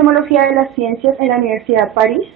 Epistemología de las Ciencias en la Universidad de París.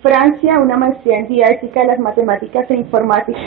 Francia, una maestría en Didáctica de las Matemáticas e Informática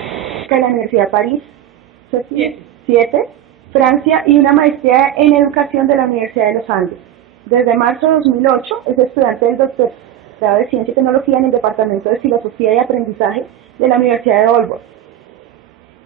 en la Universidad de París. 7. Francia, y una maestría en Educación de la Universidad de los Andes. Desde marzo de 2008 es estudiante del doctorado de Ciencia y Tecnología en el Departamento de Filosofía y Aprendizaje de la Universidad de Aalborg,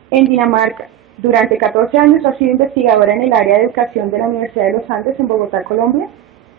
en Dinamarca. Durante 14 años ha sido investigadora en el área de educación de la Universidad de los Andes en Bogotá, Colombia.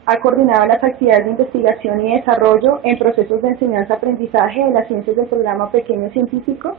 Ha coordinado las actividades de investigación y desarrollo en procesos de enseñanza-aprendizaje de las ciencias del programa Pequeño Científico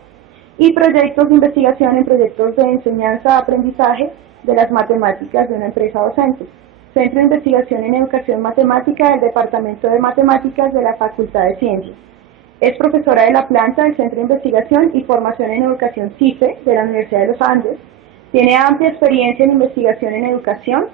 y proyectos de investigación en proyectos de enseñanza-aprendizaje de las matemáticas de una empresa docente. Centro de Investigación en Educación Matemática del Departamento de Matemáticas de la Facultad de Ciencias. Es profesora de la planta del Centro de Investigación y Formación en Educación CIFE de la Universidad de los Andes. Tiene amplia experiencia en investigación en educación,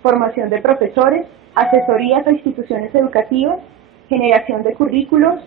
formación de profesores, asesorías a instituciones educativas, generación de currículos,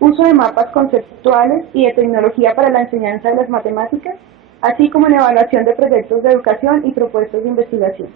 uso de mapas conceptuales y de tecnología para la enseñanza de las matemáticas, así como en evaluación de proyectos de educación y propuestas de investigación.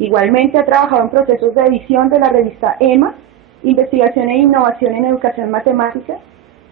Igualmente ha trabajado en procesos de edición de la revista EMA, Investigación e Innovación en Educación Matemática.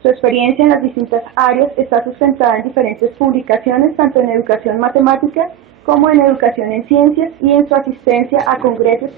Su experiencia en las distintas áreas está sustentada en diferentes publicaciones, tanto en educación matemática como en educación en ciencias, y en su asistencia a congresos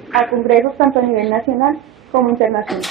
tanto a nivel nacional como internacional.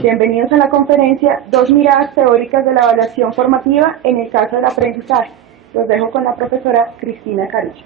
Bienvenidos a la conferencia Dos miradas teóricas de la evaluación formativa en el caso del aprendizaje. Los dejo con la profesora Cristina Caruso.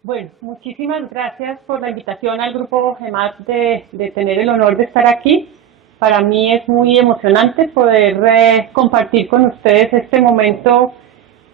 Bueno, muchísimas gracias por la invitación al grupo GEMAT de tener el honor de estar aquí. Para mí es muy emocionante poder compartir con ustedes este momento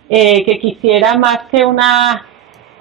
que quisiera más que una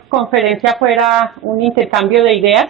conferencia fuera un intercambio de ideas,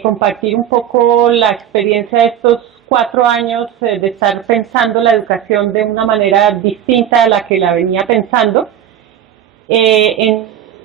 compartir un poco la experiencia de estos 4 años de estar pensando la educación de una manera distinta a la que la venía pensando.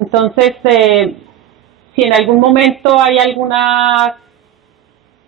Entonces, si en algún momento hay alguna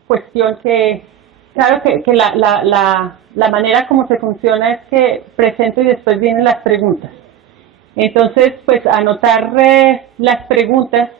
cuestión claro que la manera como se funciona es que presento y después vienen las preguntas. Entonces, pues anotar las preguntas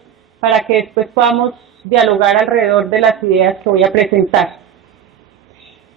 para que después podamos dialogar alrededor de las ideas que voy a presentar.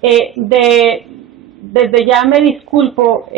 Desde ya me disculpo,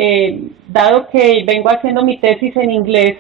dado que vengo haciendo mi tesis en inglés,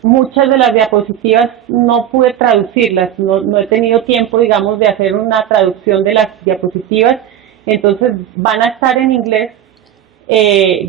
muchas de las diapositivas no pude traducirlas, no he tenido tiempo, digamos, de hacer una traducción de las diapositivas, entonces van a estar en inglés.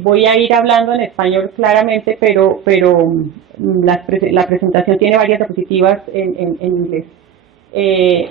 Voy a ir hablando en español claramente, pero la presentación tiene varias diapositivas en inglés. Me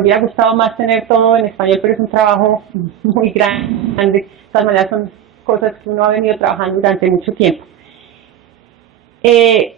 hubiera gustado más tener todo en español, pero es un trabajo muy grande. De todas maneras son cosas que uno ha venido trabajando durante mucho tiempo.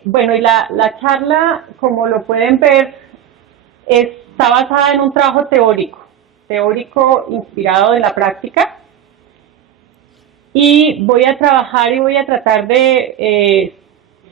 Bueno, y la charla, como lo pueden ver, está basada en un trabajo teórico inspirado de la práctica. Y voy a trabajar y voy a tratar de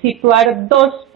situar dos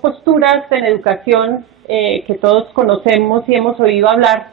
posturas en educación que todos conocemos y hemos oído hablar,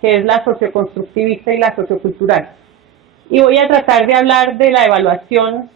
que es la socioconstructivista y la sociocultural. Y voy a tratar de hablar de la evaluación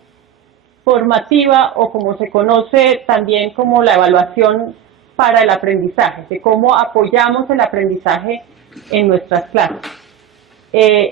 formativa, o como se conoce también como la evaluación para el aprendizaje, de cómo apoyamos el aprendizaje en nuestras clases.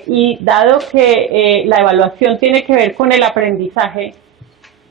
Y dado que la evaluación tiene que ver con el aprendizaje,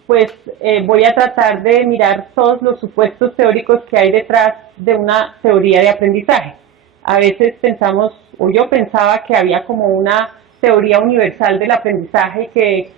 pues voy a tratar de mirar todos los supuestos teóricos que hay detrás de una teoría de aprendizaje. A veces pensamos, o yo pensaba, que había como una teoría universal del aprendizaje, que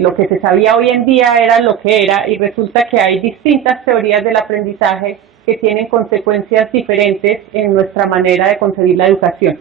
lo que se sabía hoy en día era lo que era, y resulta que hay distintas teorías del aprendizaje que tienen consecuencias diferentes en nuestra manera de concebir la educación.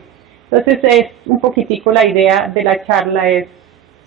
Entonces es un poquitico la idea de la charla, es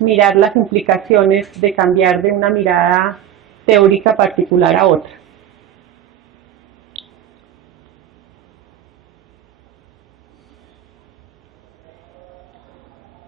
mirar las implicaciones de cambiar de una mirada teórica particular a otra.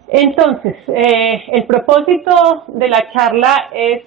Entonces, el propósito de la charla es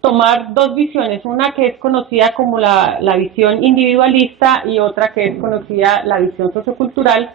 tomar dos visiones, una que es conocida como la visión individualista y otra que es conocida la visión sociocultural,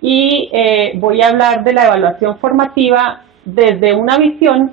y voy a hablar de la evaluación formativa desde una visión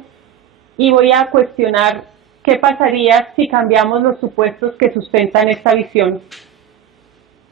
y voy a cuestionar qué pasaría si cambiamos los supuestos que sustentan esta visión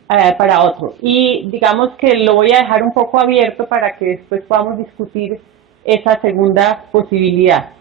para otro. Y digamos que lo voy a dejar un poco abierto para que después podamos discutir esa segunda posibilidad.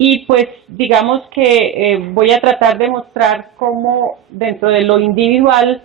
Y pues digamos que voy a tratar de mostrar cómo dentro de lo individual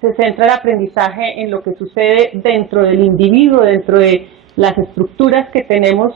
se centra el aprendizaje en lo que sucede dentro del individuo, dentro de las estructuras que tenemos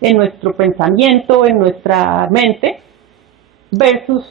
en nuestro pensamiento, en nuestra mente, versus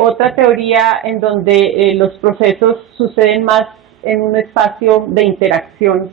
otra teoría en donde los procesos suceden más en un espacio de interacción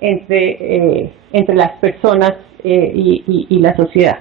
entre las personas y la sociedad.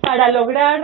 Para lograr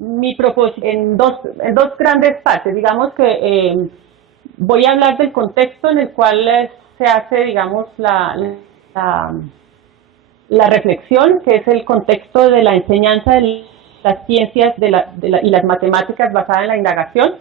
mi propósito en dos grandes partes, digamos que voy a hablar del contexto en el cual se hace, digamos, la reflexión, que es el contexto de la enseñanza de las ciencias y las matemáticas basada en la indagación.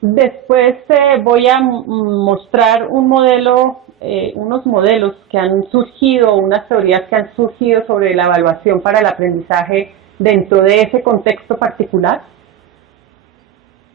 Después voy a mostrar un modelo, unos modelos que han surgido, unas teorías que han surgido sobre la evaluación para el aprendizaje dentro de ese contexto particular.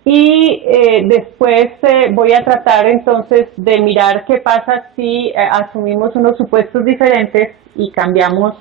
Y después voy a tratar entonces de mirar qué pasa si asumimos unos supuestos diferentes y cambiamos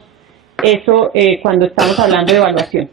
eso cuando estamos hablando de evaluación.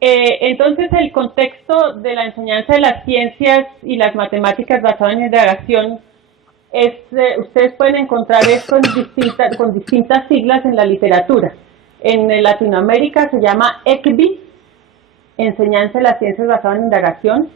Entonces el contexto de la enseñanza de las ciencias y las matemáticas basado en indagación es, ustedes pueden encontrar esto con distintas siglas en la literatura. En Latinoamérica se llama ECBI, Enseñanza de las Ciencias Basada en Indagación.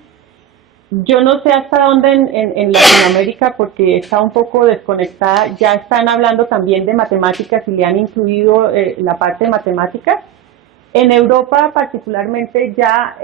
Yo no sé hasta dónde en Latinoamérica, porque está un poco desconectada, ya están hablando también de matemáticas y le han incluido la parte de matemáticas. En Europa particularmente ya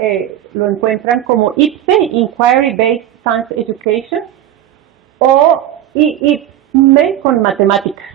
lo encuentran como IPSE, Inquiry Based Science Education, o IPME con matemáticas.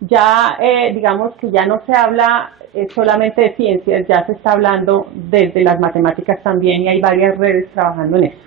Ya digamos que ya no se habla solamente de ciencias, ya se está hablando desde las matemáticas también y hay varias redes trabajando en eso.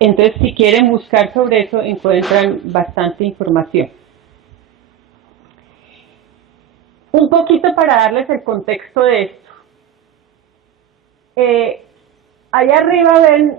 Entonces, si quieren buscar sobre eso, encuentran bastante información. Un poquito para darles el contexto de esto. Allá arriba ven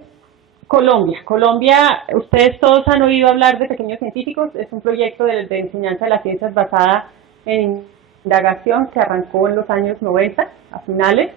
Colombia. Colombia, ustedes todos han oído hablar de Pequeños Científicos, es un proyecto de enseñanza de las ciencias basada en indagación que arrancó en los años 90, a finales,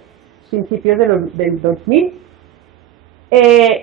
principios del 2000,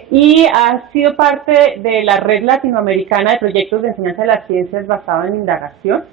y ha sido parte de la red latinoamericana de proyectos de enseñanza de las ciencias basada en indagación,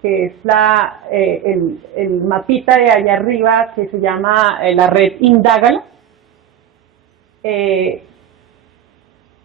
que es el mapita de allá arriba que se llama la red Indágala.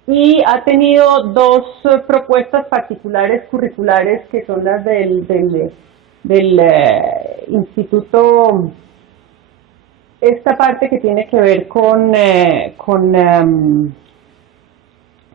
Y ha tenido dos propuestas particulares curriculares que son las del instituto, esta parte que tiene que ver con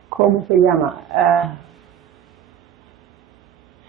¿cómo se llama?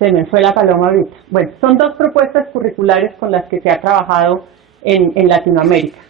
Se me fue la paloma ahorita. Bueno, son dos propuestas curriculares con las que se ha trabajado en Latinoamérica.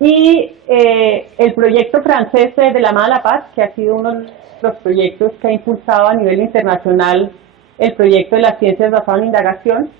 Y el proyecto francés de la Mala Paz, que ha sido uno de los proyectos que ha impulsado a nivel internacional el proyecto de las ciencias basadas en indagación.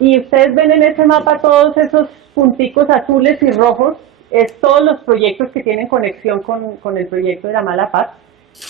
Y ustedes ven en ese mapa todos esos punticos azules y rojos, es todos los proyectos que tienen conexión con el proyecto de la Mala Paz.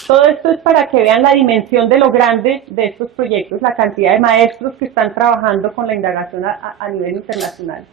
Todo esto es para que vean la dimensión de lo grande de estos proyectos, la cantidad de maestros que están trabajando con la indagación a nivel internacional.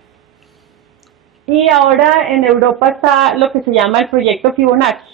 Y ahora en Europa está lo que se llama el proyecto Fibonacci.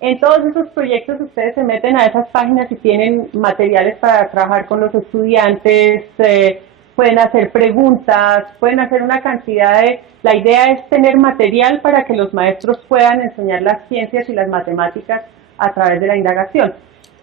En todos esos proyectos ustedes se meten a esas páginas y tienen materiales para trabajar con los estudiantes, pueden hacer preguntas, pueden hacer una cantidad de... La idea es tener material para que los maestros puedan enseñar las ciencias y las matemáticas a través de la indagación.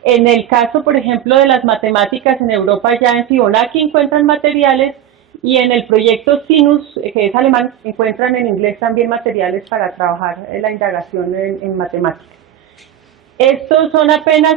En el caso, por ejemplo, de las matemáticas en Europa, ya en Fibonacci encuentran materiales Y en el proyecto Sinus, que es alemán, encuentran en inglés también materiales para trabajar la indagación en matemáticas. Estos son apenas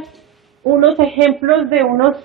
unos ejemplos de unos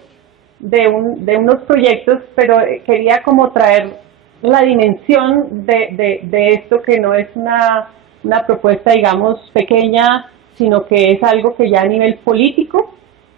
proyectos, pero quería como traer la dimensión de esto, que no es una propuesta, digamos, pequeña, sino que es algo que ya a nivel político,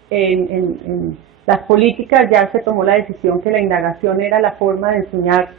en las políticas ya se tomó la decisión que la indagación era la forma de enseñar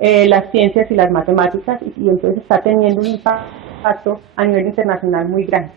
las ciencias y las matemáticas, y entonces está teniendo un impacto a nivel internacional muy grande.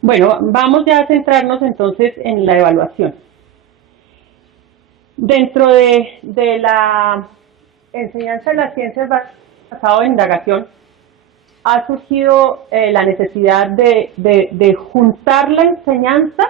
Bueno, vamos ya a centrarnos entonces en la evaluación. Dentro de la enseñanza de las ciencias basado en indagación, ha surgido la necesidad de juntar la enseñanza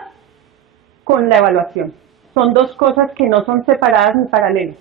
con la evaluación. Son dos cosas que no son separadas ni paralelas.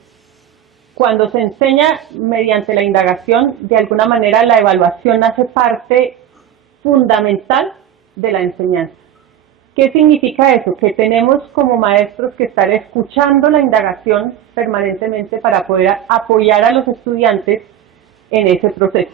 Cuando se enseña mediante la indagación, de alguna manera la evaluación hace parte fundamental de la enseñanza. ¿Qué significa eso? Que tenemos como maestros que estar escuchando la indagación permanentemente para poder apoyar a los estudiantes en ese proceso.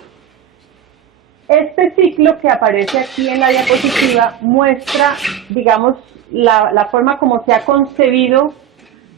Este ciclo que aparece aquí en la diapositiva muestra, digamos, la forma como se ha concebido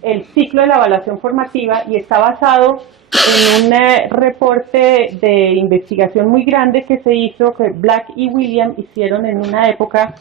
el ciclo de la evaluación formativa, y está basado en un reporte de investigación muy grande que se hizo, que Black y William hicieron en una época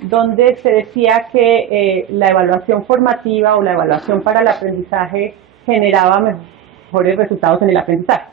donde se decía que la evaluación formativa o la evaluación para el aprendizaje generaba mejores resultados en el aprendizaje.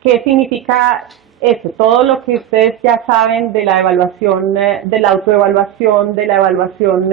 ¿Qué significa eso? Todo lo que ustedes ya saben de la evaluación, de la autoevaluación, de la evaluación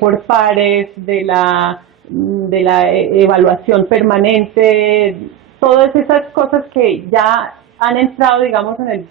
por pares, de la evaluación permanente, todas esas cosas que ya han entrado, digamos, en el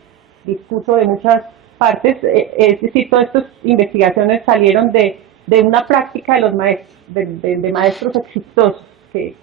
discurso de muchas partes. Es decir, todas estas investigaciones salieron de una práctica de los maestros, de maestros exitosos que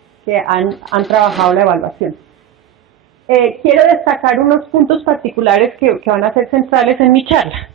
han trabajado la evaluación. Quiero destacar unos puntos particulares que van a ser centrales en mi charla.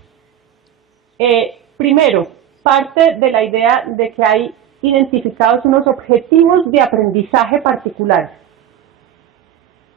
Primero, parte de la idea de que hay identificados unos objetivos de aprendizaje particulares,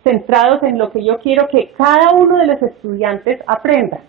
centrados en lo que yo quiero que cada uno de los estudiantes aprenda,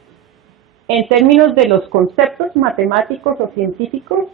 en términos de los conceptos matemáticos o científicos,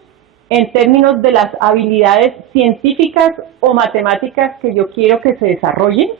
en términos de las habilidades científicas o matemáticas que yo quiero que se desarrollen,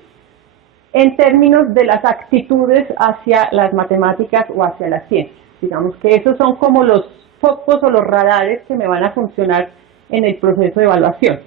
en términos de las actitudes hacia las matemáticas o hacia las ciencias. Digamos que esos son como los focos o los radares que me van a funcionar en el proceso de evaluación.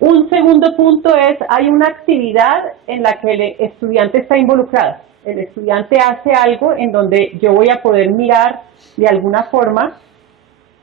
Un segundo punto es, hay una actividad en la que el estudiante está involucrado. El estudiante hace algo en donde yo voy a poder mirar de alguna forma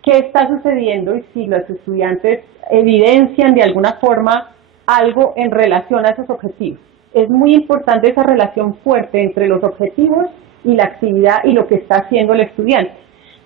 qué está sucediendo y si los estudiantes evidencian de alguna forma algo en relación a esos objetivos. Es muy importante esa relación fuerte entre los objetivos y la actividad y lo que está haciendo el estudiante.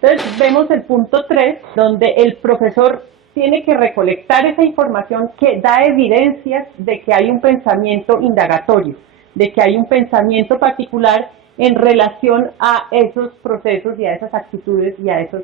Entonces vemos el punto 3, donde el profesor tiene que recolectar esa información que da evidencias de que hay un pensamiento indagatorio, de que hay un pensamiento particular en relación a esos procesos y a esas actitudes y a esos,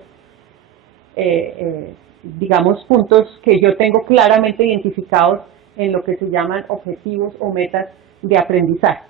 digamos, puntos que yo tengo claramente identificados en lo que se llaman objetivos o metas de aprendizaje.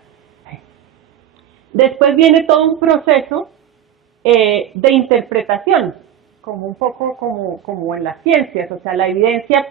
Después viene todo un proceso de interpretación, como un poco como en las ciencias. O sea, la evidencia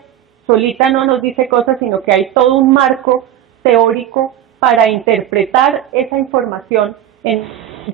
solita no nos dice cosas, sino que hay todo un marco teórico para interpretar esa información en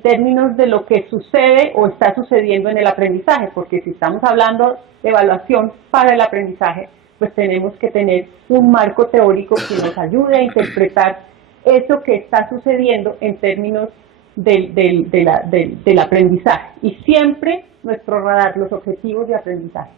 términos de lo que sucede o está sucediendo en el aprendizaje, porque si estamos hablando de evaluación para el aprendizaje, pues tenemos que tener un marco teórico que nos ayude a interpretar eso que está sucediendo en términos del aprendizaje. Y siempre nuestro radar, los objetivos de aprendizaje.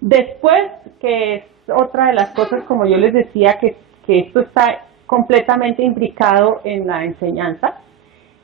Después, que es otra de las cosas, como yo les decía, que esto está completamente implicado en la enseñanza,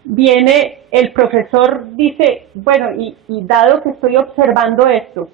viene el profesor, dice, bueno, y dado que estoy observando esto,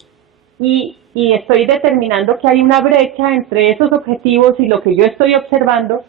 y estoy determinando que hay una brecha entre esos objetivos y lo que yo estoy observando,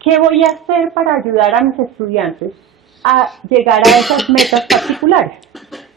¿qué voy a hacer para ayudar a mis estudiantes a llegar a esas metas particulares?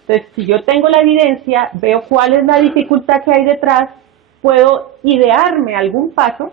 Entonces, si yo tengo la evidencia, veo cuál es la dificultad que hay detrás, puedo idearme algún paso,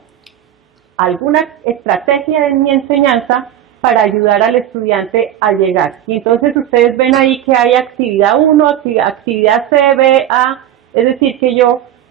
alguna estrategia en mi enseñanza para ayudar al estudiante a llegar. Y entonces ustedes ven ahí que hay actividad 1, actividad C, B, A, es decir, que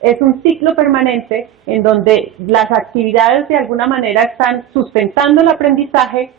es un ciclo permanente en donde las actividades de alguna manera están sustentando el aprendizaje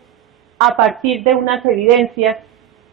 a partir de unas evidencias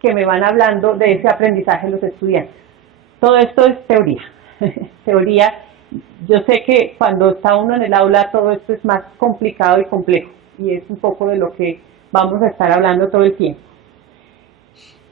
que me van hablando de ese aprendizaje en los estudiantes. Todo esto es teoría. Teoría. Yo sé que cuando está uno en el aula todo esto es más complicado y complejo, y es un poco de lo que vamos a estar hablando todo el tiempo.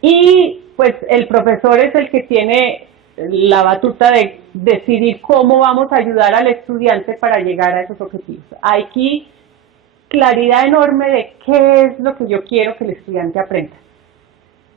Y pues el profesor es el que tiene la batuta de decidir cómo vamos a ayudar al estudiante para llegar a esos objetivos. Hay aquí claridad enorme de qué es lo que yo quiero que el estudiante aprenda.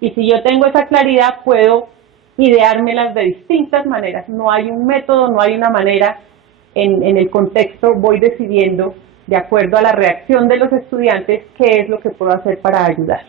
Y si yo tengo esa claridad, puedo ideármelas de distintas maneras. No hay un método, no hay una manera. En el contexto voy decidiendo, de acuerdo a la reacción de los estudiantes, qué es lo que puedo hacer para ayudar.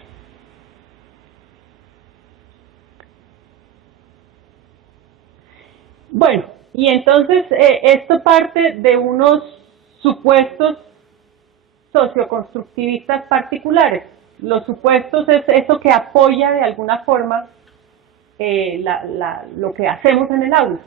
Bueno, y entonces esto parte de unos supuestos socioconstructivistas particulares. Los supuestos es eso que apoya de alguna forma lo que hacemos en el aula.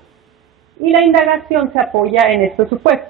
Y la indagación se apoya en estos supuestos.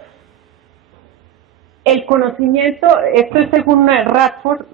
El conocimiento, esto es según Radford,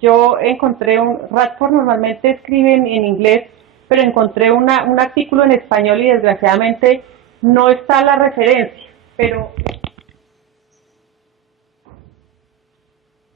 yo encontré Radford normalmente escribe en inglés, pero encontré un artículo en español y desgraciadamente no está la referencia, pero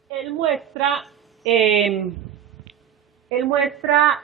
él muestra,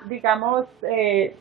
digamos,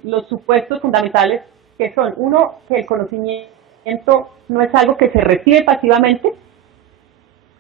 los supuestos fundamentales que son, uno, que el conocimiento no es algo que se recibe pasivamente,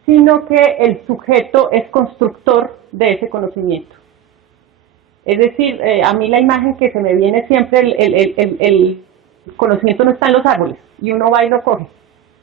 sino que el sujeto es constructor de ese conocimiento. Es decir, a mí la imagen que se me viene siempre, el conocimiento no está en los árboles, y uno va y lo coge,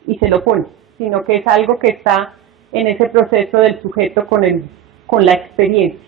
y se lo pone, sino que es algo que está en ese proceso del sujeto con la experiencia.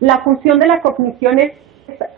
La función de la cognición es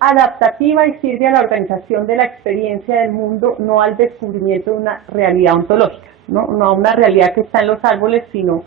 adaptativa y sirve a la organización de la experiencia del mundo, no al descubrimiento de una realidad ontológica, no a una realidad que está en los árboles, sino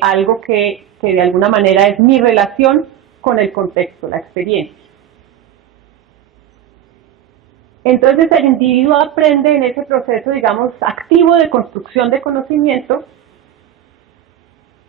algo que de alguna manera es mi relación con el contexto, la experiencia. Entonces el individuo aprende en ese proceso, digamos, activo de construcción de conocimiento,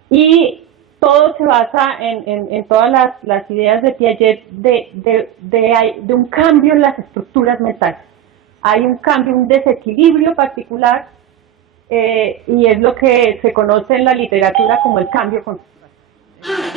y todo se basa en todas las ideas de Piaget de un cambio en las estructuras mentales. Hay un cambio, un desequilibrio particular, y es lo que se conoce en la literatura como el cambio conceptual.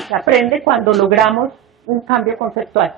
Se aprende cuando logramos un cambio conceptual.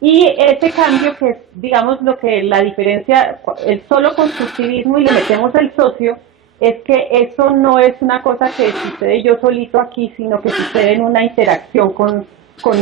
Y ese cambio, que es, digamos, lo que la diferencia, el solo constructivismo y le metemos el socio, es que eso no es una cosa que sucede yo solito aquí, sino que sucede en una interacción con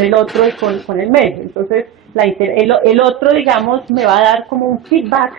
el otro y con el medio. Entonces, el otro, digamos, me va a dar como un feedback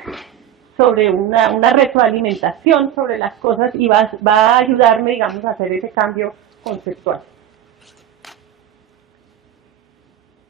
sobre una retroalimentación sobre las cosas y va a ayudarme, digamos, a hacer ese cambio conceptual.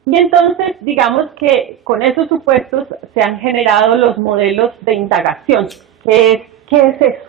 Y entonces, digamos que con esos supuestos se han generado los modelos de indagación. ¿Qué es eso?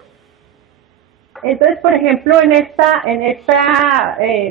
Entonces, por ejemplo, en esta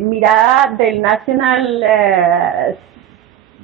mirada del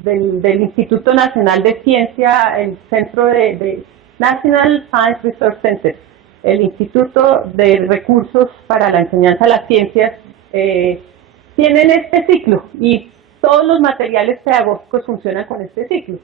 del Instituto Nacional de Ciencia, el centro de National Science Research Center, el Instituto de Recursos para la Enseñanza de las Ciencias, tienen este ciclo, y todos los materiales pedagógicos funcionan con este ciclo.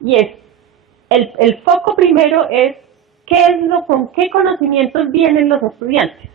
Y es, el foco primero es con qué conocimientos vienen los estudiantes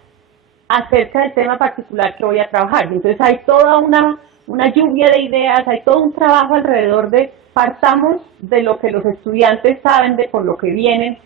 acerca del tema particular que voy a trabajar. Entonces hay toda una lluvia de ideas, hay todo un trabajo alrededor de, partamos de lo que los estudiantes saben, de por lo que vienen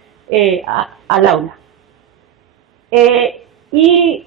al aula. Y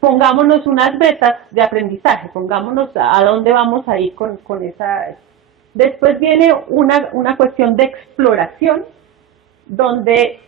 pongámonos unas metas de aprendizaje, pongámonos a dónde vamos a ir con esa. Después viene una cuestión de exploración, donde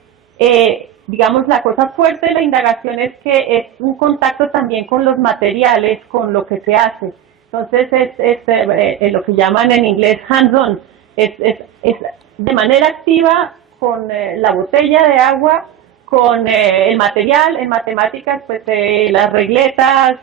digamos, la cosa fuerte de la indagación es que es un contacto también con los materiales, con lo que se hace. Entonces lo que llaman en inglés hands-on, es de manera activa con la botella de agua, con el material, en matemáticas, pues las regletas,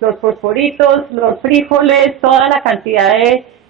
los fosforitos, los frijoles, toda la cantidad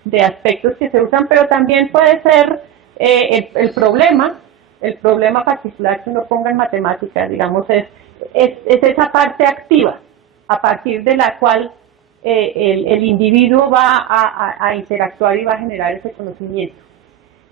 de aspectos que se usan, pero también puede ser el problema particular que uno ponga en matemáticas, digamos, es esa parte activa, a partir de la cual el individuo va a interactuar y va a generar ese conocimiento.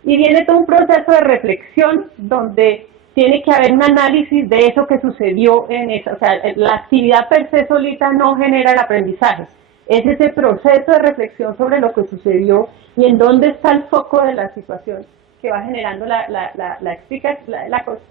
Y viene todo un proceso de reflexión donde tiene que haber un análisis de eso que sucedió en esa, o sea, la actividad per se solita no genera el aprendizaje, es ese proceso de reflexión sobre lo que sucedió y en dónde está el foco de la situación que va generando la explicación, la cosa.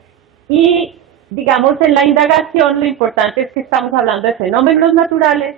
Y, digamos, en la indagación lo importante es que estamos hablando de fenómenos naturales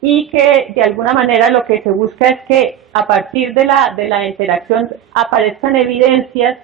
y que de alguna manera lo que se busca es que a partir de la interacción aparezcan evidencias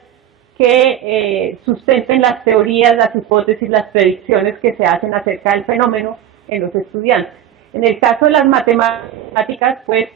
que sustenten las teorías, las hipótesis, las predicciones que se hacen acerca del fenómeno en los estudiantes. En el caso de las matemáticas, pues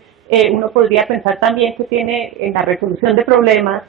uno podría pensar también que tiene en la resolución de problemas,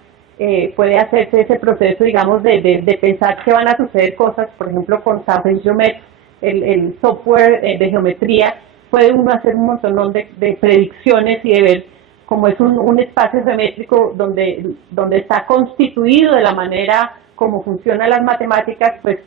puede hacerse ese proceso, digamos, de pensar que van a suceder cosas, por ejemplo, con Surface Geometry, el software de geometría, puede uno hacer un montón de predicciones y de ver cómo es un espacio geométrico donde está constituido de la manera como funcionan las matemáticas, pues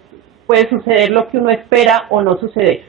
puede suceder lo que uno espera o no suceder.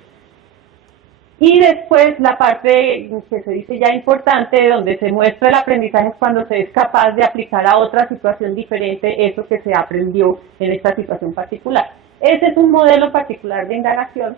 Y después la parte que se dice ya importante, donde se muestra el aprendizaje, es cuando se es capaz de aplicar a otra situación diferente eso que se aprendió en esta situación particular. Ese es un modelo particular de indagación.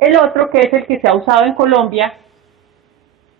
El otro, que es el que se ha usado en Colombia,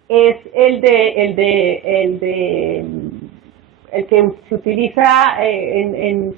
es el que se utiliza en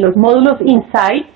los módulos Insight,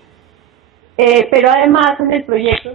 pero además en el proyecto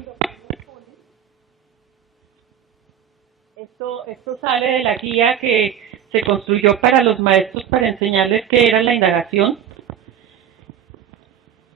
esto sale de la guía que se construyó para los maestros para enseñarles qué era la indagación,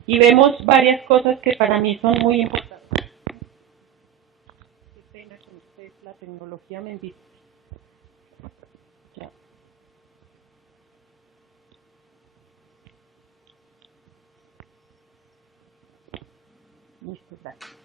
y vemos varias cosas que para mí son muy importantes. La tecnología me invita. Ya. Listo, gracias.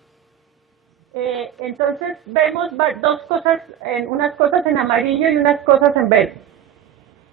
Entonces vemos dos cosas, unas cosas en amarillo y unas cosas en verde.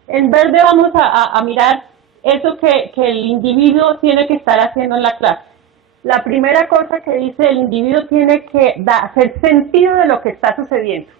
En verde vamos a mirar eso que el individuo tiene que estar haciendo en la clase. La primera cosa que dice, el individuo tiene que hacer sentido de lo que está sucediendo.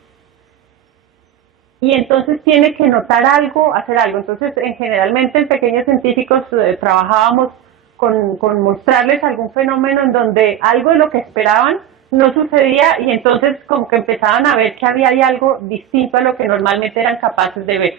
Y entonces tiene que notar algo, hacer algo. Entonces, generalmente en Pequeños Científicos trabajábamos con mostrarles algún fenómeno en donde algo de lo que esperaban no sucedía, y entonces como que empezaban a ver que había algo distinto a lo que normalmente eran capaces de ver.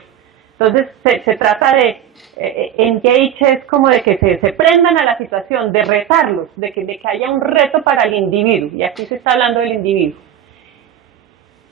Entonces se trata de engage, es como de que se prendan a la situación, de retarlos, de que haya un reto para el individuo, y aquí se está hablando del individuo.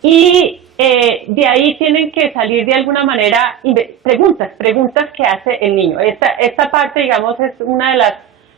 Y de ahí tienen que salir de alguna manera preguntas que hace el niño. Esta parte, digamos, es una de las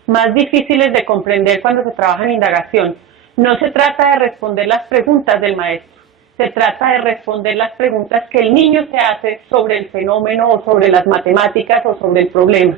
más difíciles de comprender cuando se trabaja en indagación. No se trata de responder las preguntas del maestro, se trata de responder las preguntas que el niño se hace sobre el fenómeno o sobre las matemáticas o sobre el problema.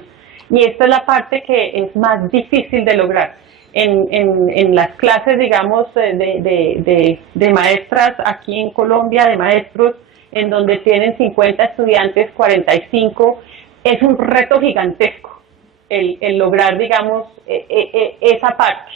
Y esta es la parte que es más difícil de lograr. En las clases, digamos, de maestras aquí en Colombia, de maestros, en donde tienen 50 estudiantes, 45, es un reto gigantesco el lograr, digamos, esa parte.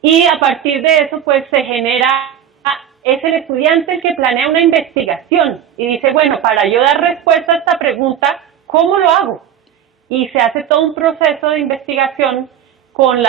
Y a partir de eso, pues se genera, es el estudiante el que planea una investigación y dice, bueno, para yo dar respuesta a esta pregunta, ¿cómo lo hago? Y se hace todo un proceso de investigación con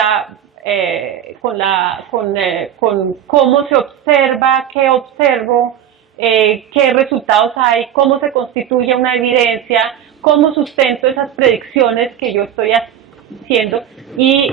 cómo se observa, qué observo, qué resultados hay, cómo se constituye una evidencia, cómo sustento esas predicciones que yo estoy haciendo, y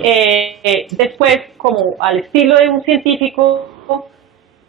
después, como al estilo de un científico,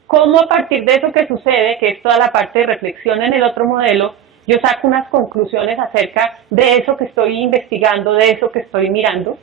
cómo a partir de eso que sucede, que es toda la parte de reflexión en el otro modelo, yo saco unas conclusiones acerca de eso que estoy investigando, de eso que estoy mirando.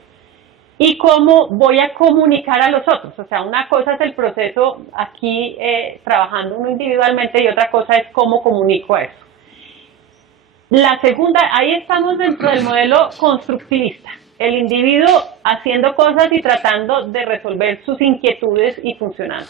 y cómo voy a comunicar a los otros. O sea, una cosa es el proceso aquí trabajando uno individualmente y otra cosa es cómo comunico eso. La segunda, ahí estamos dentro del modelo constructivista. El individuo haciendo cosas y tratando de resolver sus inquietudes y funcionando.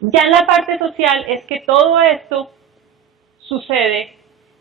Ya en la parte social es que todo esto sucede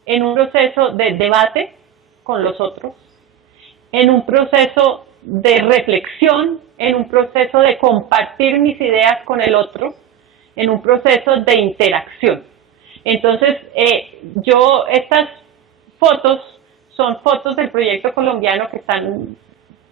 en un proceso de debate con los otros, en un proceso de reflexión, en un proceso de compartir mis ideas con el otro, en un proceso de interacción. Entonces, estas fotos son fotos del proyecto colombiano que están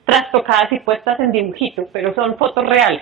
trastocadas y puestas en dibujito, pero son fotos reales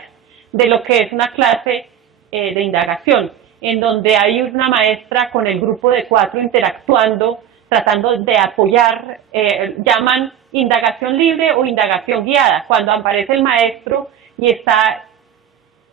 de lo que es una clase de indagación, en donde hay una maestra con el grupo de 4 interactuando, tratando de apoyar, llaman indagación libre o indagación guiada, cuando aparece el maestro y está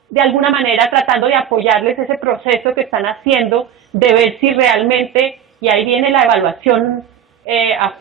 de alguna manera tratando de apoyarles ese proceso que están haciendo, de ver si realmente, y ahí viene la evaluación a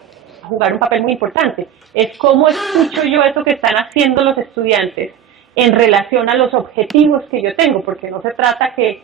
jugar un papel muy importante, es cómo escucho yo eso que están haciendo los estudiantes en relación a los objetivos que yo tengo, porque no se trata que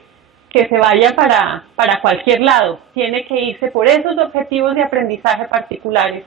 se vaya para cualquier lado, tiene que irse por esos objetivos de aprendizaje particulares.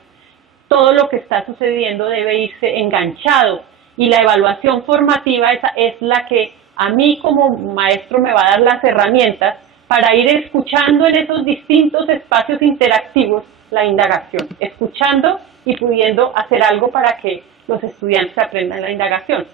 Todo lo que está sucediendo debe irse enganchado y la evaluación formativa es la que a mí como maestro me va a dar las herramientas para ir escuchando en esos distintos espacios interactivos la indagación, escuchando y pudiendo hacer algo para que los estudiantes aprendan la indagación.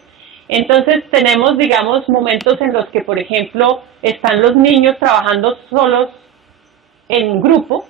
Entonces tenemos, digamos, momentos en los que, por ejemplo, están los niños trabajando solos en grupo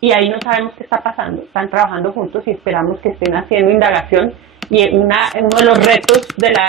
y ahí no sabemos qué está pasando. Están trabajando juntos y esperamos que estén haciendo indagación y uno de los retos de la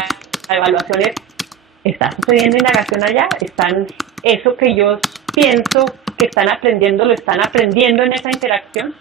evaluación es, ¿está sucediendo indagación allá? Eso que yo pienso que están aprendiendo, lo están aprendiendo en esa interacción.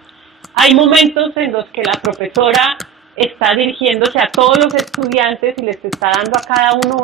Hay momentos en los que la profesora está dirigiéndose a todos los estudiantes y les está dando a cada uno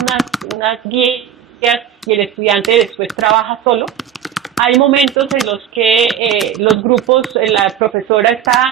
unas guías y el estudiante después trabaja solo. Hay momentos en los que los grupos, la profesora está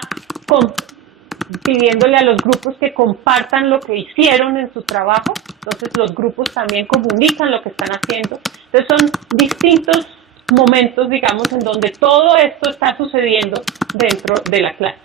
pidiéndole a los grupos que compartan lo que hicieron en su trabajo, entonces los grupos también comunican lo que están haciendo. Entonces son distintos momentos, digamos, en donde todo esto está sucediendo dentro de la clase.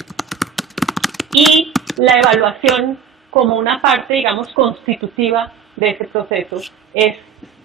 Y la evaluación como una parte, digamos, constitutiva de ese proceso es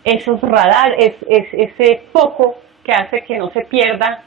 esos radares, es ese foco que hace que no se pierda,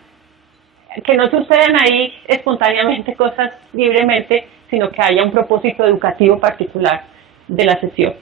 que no sucedan ahí espontáneamente cosas libremente, sino que haya un propósito educativo particular de la sesión.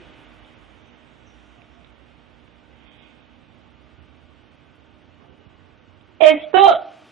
Esto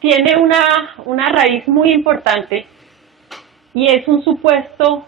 tiene una raíz muy importante y es un supuesto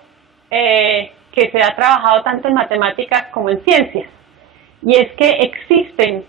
que se ha trabajado tanto en matemáticas como en ciencias, y es que existen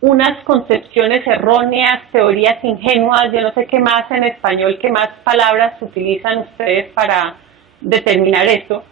unas concepciones erróneas, teorías ingenuas, yo no sé qué más en español, qué más palabras utilizan ustedes para determinar esto,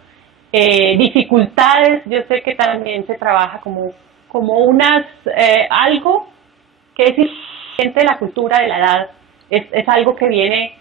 dificultades, yo sé que también se trabaja como algo que es inherente de la cultura, de la edad, es algo que viene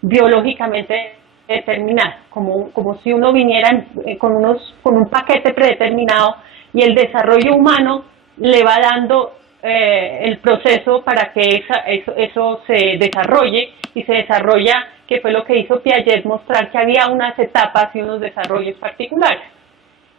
biológicamente determinado, como si uno viniera con un paquete predeterminado y el desarrollo humano le va dando el proceso para que eso se desarrolle, y se desarrolla, que fue lo que hizo Piaget, mostrar que había unas etapas y unos desarrollos particulares.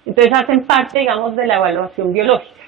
Entonces hacen parte, digamos, de la evaluación biológica.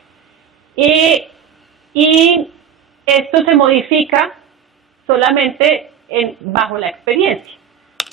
Y esto se modifica solamente bajo la experiencia.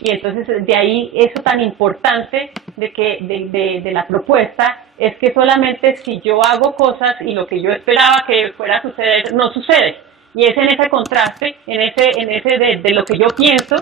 Y entonces de ahí eso tan importante de la propuesta es que solamente si yo hago cosas y lo que yo esperaba que fuera a suceder, no sucede. Y es en ese contraste, en ese de lo que yo pienso,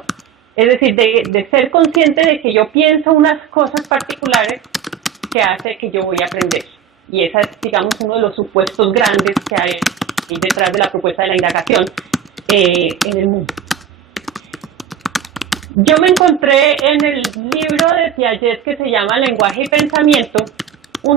es decir, de ser consciente de que yo pienso unas cosas particulares que hace que yo voy a aprender. Y ese es, digamos, uno de los supuestos grandes que hay detrás de la propuesta de la indagación en el mundo. Yo me encontré en el libro de Piaget que se llama Lenguaje y Pensamiento un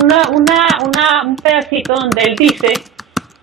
pedacito donde él dice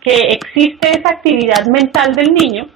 que existe esa actividad mental del niño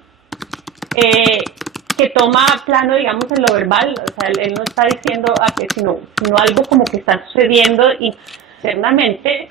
que toma plano, digamos, en lo verbal, o sea, él no está diciendo sino algo como que está sucediendo internamente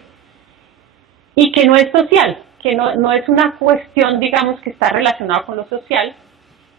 y que no es social, que no es una cuestión, digamos, que está relacionada con lo social.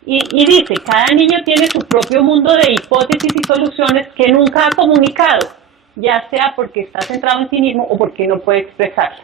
Y dice, cada niño tiene su propio mundo de hipótesis y soluciones que nunca ha comunicado, ya sea porque está centrado en sí mismo o porque no puede expresarlas.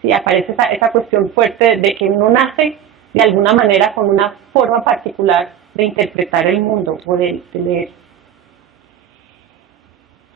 Sí, aparece esa cuestión fuerte de que uno nace de alguna manera con una forma particular de interpretar el mundo o de leer.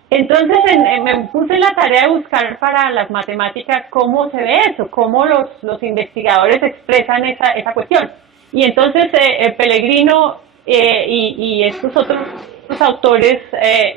Entonces me puse la tarea de buscar para las matemáticas cómo se ve eso, cómo los investigadores expresan esa cuestión. Y entonces Pellegrino y estos otros autores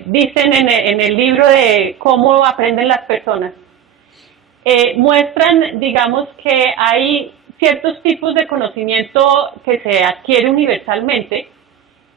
dicen en el libro de cómo aprenden las personas, muestran, digamos, que hay ciertos tipos de conocimiento que se adquiere universalmente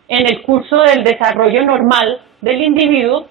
en el curso del desarrollo normal del individuo,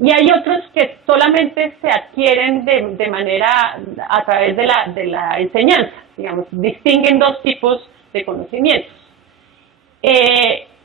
y hay otros que solamente se adquieren de manera a través de la enseñanza, digamos, distinguen dos tipos de conocimientos.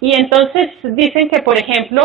Y entonces dicen que, por ejemplo,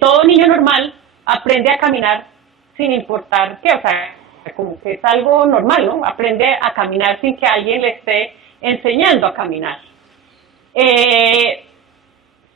todo niño normal aprende a caminar sin importar qué, o sea, como que es algo normal, ¿no? Aprende a caminar sin que alguien le esté enseñando a caminar.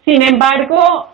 Sin embargo,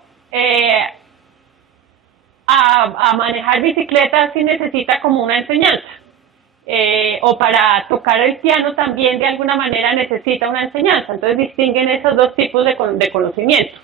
a manejar bicicleta sí necesita como una enseñanza. O para tocar el piano también de alguna manera necesita una enseñanza. Entonces distinguen esos dos tipos de conocimiento.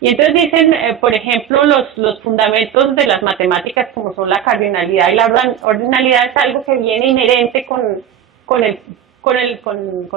Y entonces dicen, por ejemplo, los fundamentos de las matemáticas, como son la cardinalidad y la ordinalidad, es algo que viene inherente con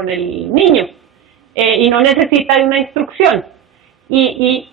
el niño y no necesita de una instrucción. Y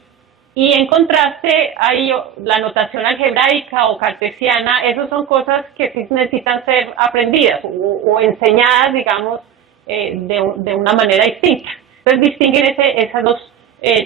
en contraste, hay la notación algebraica o cartesiana, esas son cosas que sí necesitan ser aprendidas o enseñadas, digamos, de una manera distinta. Entonces distinguen esas dos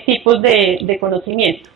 tipos de conocimiento.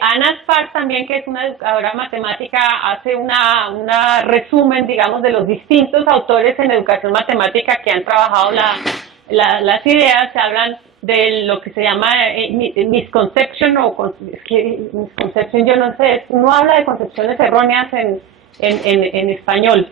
Ana Spar también, que es una educadora matemática, hace una resumen, digamos, de los distintos autores en educación matemática que han trabajado las ideas. Se hablan de lo que se llama misconception misconception, yo no sé, uno habla de concepciones erróneas en español.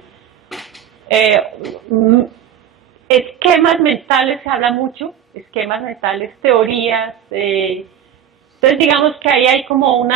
Esquemas mentales, se habla mucho, esquemas mentales, teorías. Entonces, digamos que ahí hay como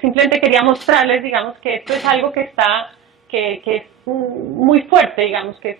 simplemente quería mostrarles, digamos, que esto es algo que es muy fuerte, digamos, que es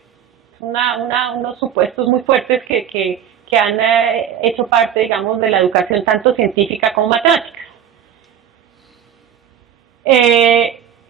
unos supuestos muy fuertes que han hecho parte, digamos, de la educación tanto científica como matemática.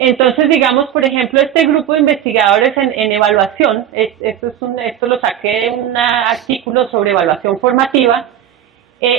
Entonces, digamos, por ejemplo, este grupo de investigadores en evaluación, esto lo saqué de un artículo sobre evaluación formativa,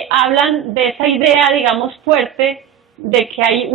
hablan de esa idea, digamos, fuerte, de que hay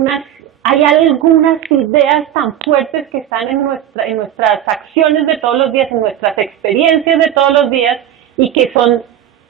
algunas ideas tan fuertes que están en nuestras acciones de todos los días, en nuestras experiencias de todos los días, y que son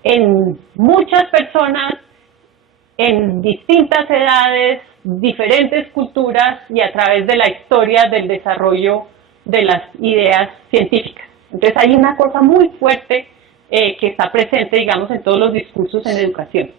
en muchas personas, en distintas edades, diferentes culturas y a través de la historia del desarrollo de las ideas científicas. Entonces hay una cosa muy fuerte que está presente, digamos, en todos los discursos en educación.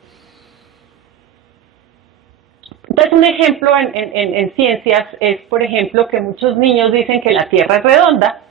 Entonces un ejemplo en ciencias es, por ejemplo, que muchos niños dicen que la Tierra es redonda,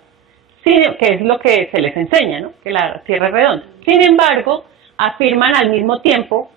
que es lo que se les enseña, ¿no? Que la Tierra es redonda. Sin embargo, afirman al mismo tiempo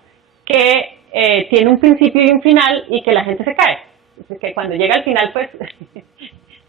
que tiene un principio y un final y que la gente se cae. Entonces, que cuando llega al final, pues,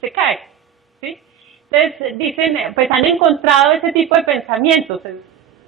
se cae, ¿sí? Entonces, dicen, pues han encontrado ese tipo de pensamientos.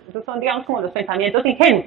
Esos son, digamos, como los pensamientos ingenuos.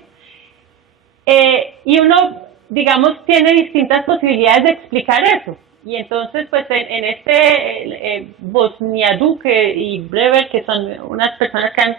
Y uno, digamos, tiene distintas posibilidades de explicar eso. Y entonces, pues, en este Bosniaduk y Brewer, que son unas personas que han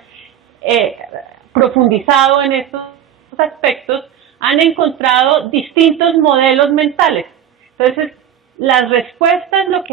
profundizado en estos aspectos, han encontrado distintos modelos mentales. Entonces, las respuestas lo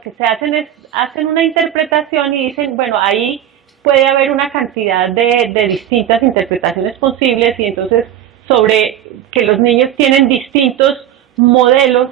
que se hacen es, hacen una interpretación y dicen, bueno, ahí puede haber una cantidad de distintas interpretaciones posibles, y entonces sobre que los niños tienen distintos modelos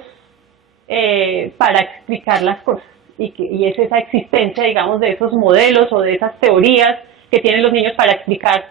para explicar las cosas, y es esa existencia, digamos, de esos modelos o de esas teorías que tienen los niños para explicar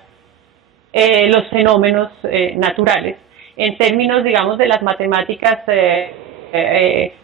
los fenómenos naturales. En términos, digamos, de las matemáticas,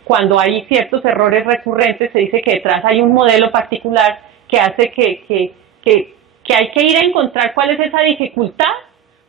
cuando hay ciertos errores recurrentes, se dice que detrás hay un modelo particular que hace que hay que ir a encontrar cuál es esa dificultad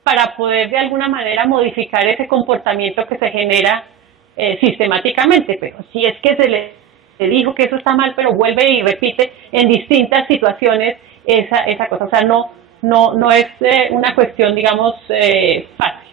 para poder de alguna manera modificar ese comportamiento que se genera sistemáticamente. Pero si es que se le dijo que eso está mal, pero vuelve y repite en distintas situaciones esa cosa. O sea, no es una cuestión, digamos, fácil.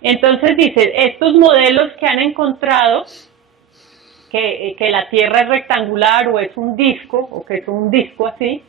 Entonces dice, estos modelos que han encontrado, que la Tierra es rectangular o es un disco, o que es un disco así,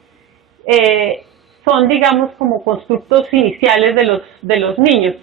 son, digamos, como constructos iniciales de los niños.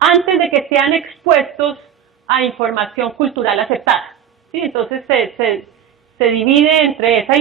Antes de que sean expuestos a información cultural aceptada, ¿sí? Entonces se divide entre esa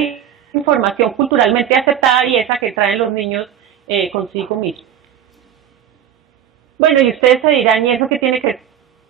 información culturalmente aceptada y esa que traen los niños consigo mismos. Bueno, y ustedes se dirán, ¿y eso qué tiene que ver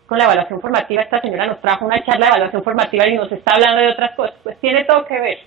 con la evaluación formativa? Esta señora nos trajo una charla de evaluación formativa y nos está hablando de otras cosas. Pues tiene todo que ver.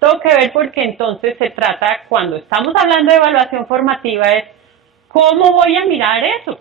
Todo que ver porque entonces se trata, cuando estamos hablando de evaluación formativa, es ¿cómo voy a mirar eso?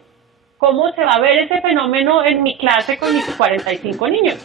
¿Cómo se va a ver ese fenómeno en mi clase con mis 45 niños?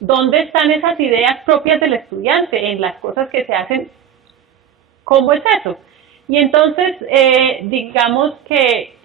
¿Dónde están esas ideas propias del estudiante en las cosas que se hacen? ¿Cómo es eso? Y entonces, digamos que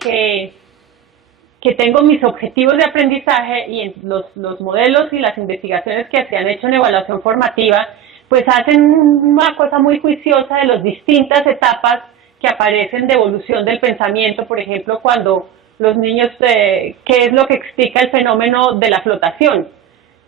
tengo mis objetivos de aprendizaje y en los modelos y las investigaciones que se han hecho en evaluación formativa, pues hacen una cosa muy juiciosa de las distintas etapas que aparecen de evolución del pensamiento. Por ejemplo, cuando los niños, ¿qué es lo que explica el fenómeno de la flotación?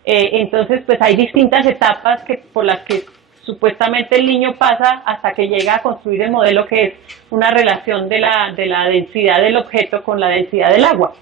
Entonces, pues hay distintas etapas por las que supuestamente el niño pasa hasta que llega a construir el modelo, que es una relación de la densidad del objeto con la densidad del agua.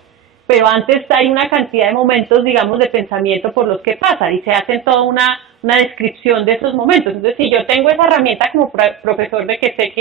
Pero antes hay una cantidad de momentos, digamos, de pensamiento por los que pasa y se hace toda una descripción de esos momentos. Entonces, si yo tengo esa herramienta como profesor de que sé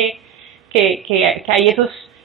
que hay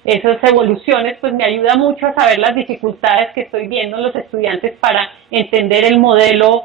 esas evoluciones, pues me ayuda mucho a saber las dificultades que estoy viendo en los estudiantes para entender el modelo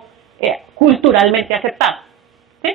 culturalmente aceptado. ¿Sí?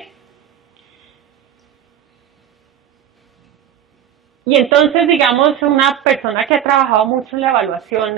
Y entonces, digamos, una persona que ha trabajado mucho en la evaluación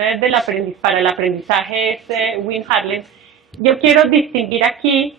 para el aprendizaje es Wynne Harlen. Yo quiero distinguir aquí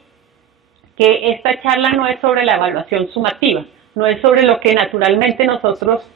que esta charla no es sobre la evaluación sumativa, no es sobre lo que naturalmente nosotros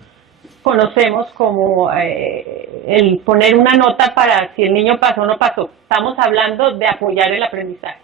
conocemos como el poner una nota para si el niño pasó o no pasó. Estamos hablando de apoyar el aprendizaje.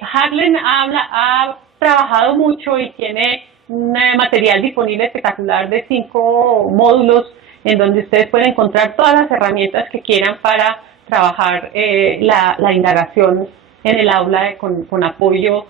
Harlen ha trabajado mucho y tiene un material disponible espectacular de 5 módulos en donde ustedes pueden encontrar todas las herramientas que quieran para trabajar la indagación en el aula con apoyo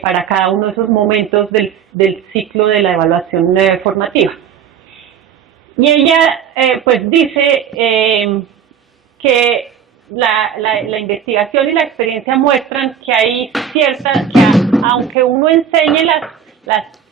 para cada uno de esos momentos del ciclo de la evaluación formativa. Y ella pues dice que la investigación y la experiencia muestran que hay aunque uno enseñe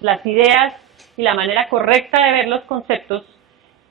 las ideas y la manera correcta de ver los conceptos,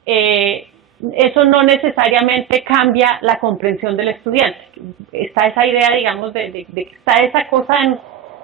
eso no necesariamente cambia la comprensión del estudiante. Está esa idea, digamos, de que está esa cosa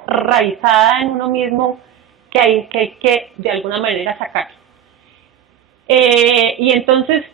enraizada en uno mismo que hay que de alguna manera sacar. Y entonces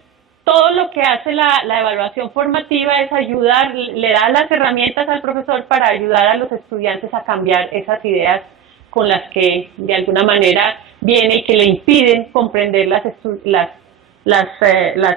todo lo que hace la evaluación formativa es ayudar, le da las herramientas al profesor para ayudar a los estudiantes a cambiar esas ideas con las que de alguna manera viene y que le impiden comprender las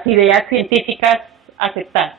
ideas científicas aceptadas.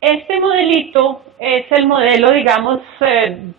Este modelito es el modelo, digamos,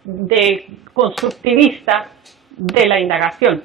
de constructivista de la indagación,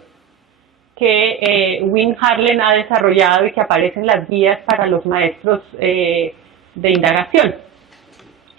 que Wynne Harlen ha desarrollado y que aparece en las guías para los maestros de indagación.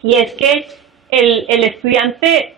Y es que el estudiante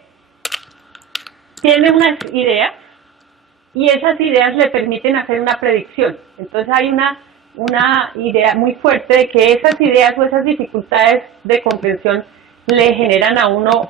tiene unas ideas y esas ideas le permiten hacer una predicción. Entonces hay una idea muy fuerte de que esas ideas o esas dificultades de comprensión le generan a uno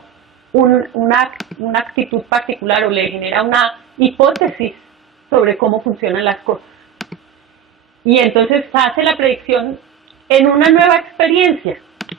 una actitud particular o le genera una hipótesis sobre cómo funcionan las cosas. Y entonces hace la predicción en una nueva experiencia.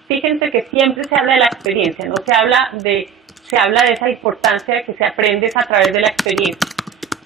Fíjense que siempre se habla de la experiencia, no se habla de se habla de esa importancia de que se aprende a través de la experiencia.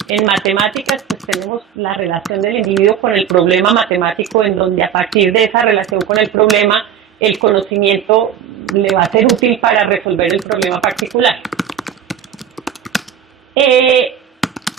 En matemáticas, pues tenemos la relación del individuo con el problema matemático, en donde a partir de esa relación con el problema, el conocimiento le va a ser útil para resolver el problema particular.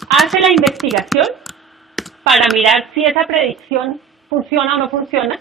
Hace la investigación para mirar si esa predicción funciona o no funciona,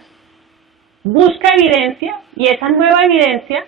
busca evidencia y esa nueva evidencia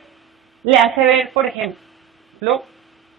le hace ver, por ejemplo,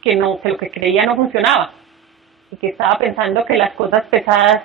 que lo que creía no funcionaba y que estaba pensando que las cosas pesadas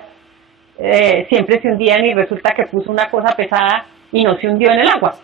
siempre se hundían y resulta que puso una cosa pesada y no se hundió en el agua,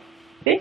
¿sí?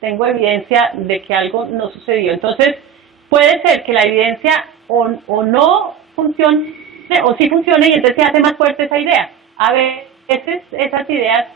Tengo evidencia de que algo no sucedió. Entonces, puede ser que la evidencia o no funcione o sí funcione y entonces se hace más fuerte esa idea. A veces esas ideas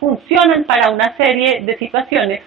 funcionan para una serie de situaciones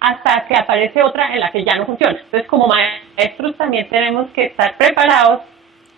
hasta que aparece otra en la que ya no funciona. Entonces, como maestros también tenemos que estar preparados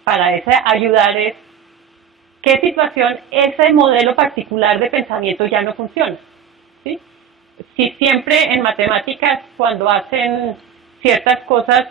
para ayudar qué situación ese modelo particular de pensamiento ya no funciona, ¿sí? Si siempre en matemáticas, cuando hacen ciertas cosas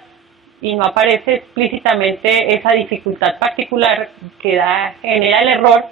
y no aparece explícitamente esa dificultad particular que genera el error,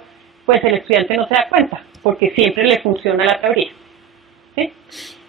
pues el estudiante no se da cuenta, porque siempre le funciona la teoría, ¿sí?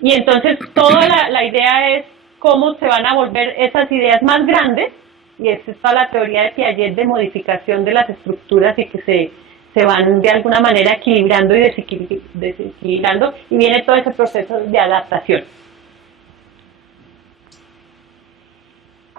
Y entonces toda la idea es cómo se van a volver esas ideas más grandes, y esta es la teoría de Piaget de modificación de las estructuras y que se van de alguna manera equilibrando y desequilibrando, y viene todo ese proceso de adaptación.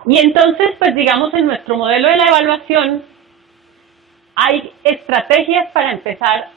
Y entonces, pues digamos, en nuestro modelo de la evaluación hay estrategias para empezar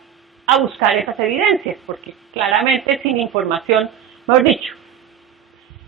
a buscar esas evidencias, porque claramente sin información, mejor dicho,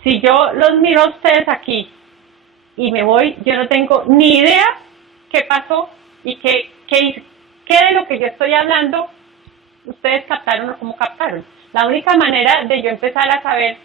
si yo los miro a ustedes aquí y me voy, yo no tengo ni idea qué pasó y qué de lo que yo estoy hablando ustedes captaron o cómo captaron. La única manera de yo empezar a saber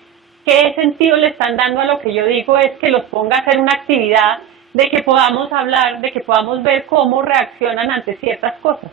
qué sentido le están dando a lo que yo digo es que los ponga a hacer una actividad, de que podamos hablar, de que podamos ver cómo reaccionan ante ciertas cosas.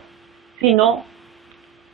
Si no,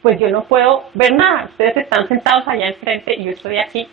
pues yo no puedo ver nada. Ustedes están sentados allá enfrente y yo estoy aquí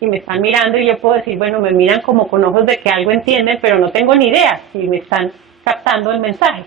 y me están mirando y yo puedo decir, bueno, me miran como con ojos de que algo entienden, pero no tengo ni idea si me están captando el mensaje.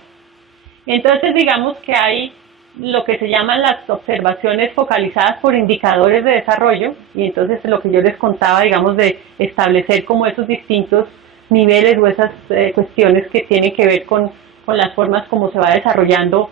Entonces, digamos que hay lo que se llaman las observaciones focalizadas por indicadores de desarrollo, y entonces lo que yo les contaba, digamos, de establecer como esos distintos niveles o esas cuestiones que tienen que ver con las formas como se va desarrollando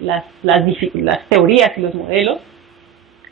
las teorías y los modelos,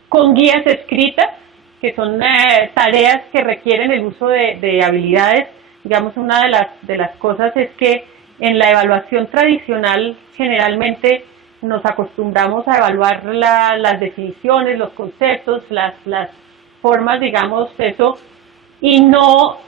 con guías escritas, que son tareas que requieren el uso de habilidades. Digamos, una de las cosas es que en la evaluación tradicional generalmente nos acostumbramos a evaluar las definiciones, los conceptos, las formas, digamos, eso, y no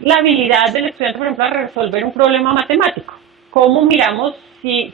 la habilidad del estudiante, por ejemplo, a resolver un problema matemático. ¿Cómo miramos si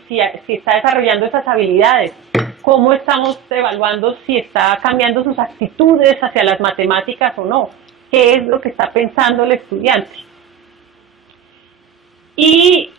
está desarrollando esas habilidades? ¿Cómo estamos evaluando si está cambiando sus actitudes hacia las matemáticas o no? ¿Qué es lo que está pensando el estudiante? Y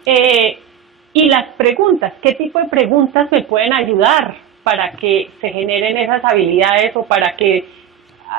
las preguntas, ¿qué tipo de preguntas me pueden ayudar para que se generen esas habilidades o para que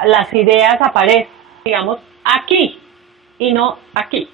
las ideas aparezcan, digamos, aquí y no aquí,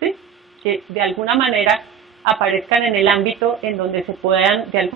¿sí? Que de alguna manera aparezcan en el ámbito en donde se puedan de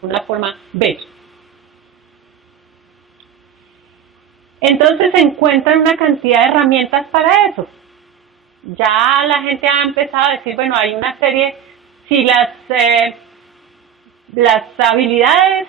alguna forma ver. Entonces se encuentran una cantidad de herramientas para eso. Ya la gente ha empezado a decir, bueno, hay una serie, si las habilidades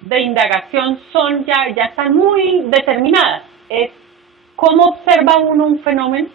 de indagación ya están muy determinadas, es cómo observa uno un fenómeno,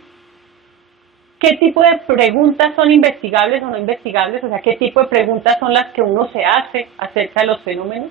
qué tipo de preguntas son investigables o no investigables, o sea, qué tipo de preguntas son las que uno se hace acerca de los fenómenos,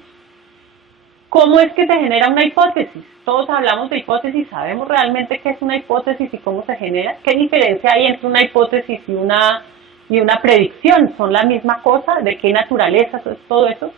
cómo es que se genera una hipótesis. Todos hablamos de hipótesis, ¿sabemos realmente qué es una hipótesis y cómo se genera? ¿Qué diferencia hay entre una hipótesis y una predicción? ¿Son la misma cosa? ¿De qué naturaleza es todo eso?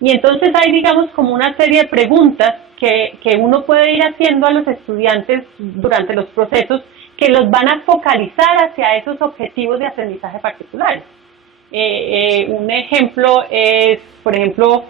Y entonces hay, digamos, como una serie de preguntas que uno puede ir haciendo a los estudiantes durante los procesos que los van a focalizar hacia esos objetivos de aprendizaje particulares. Un ejemplo es, por ejemplo,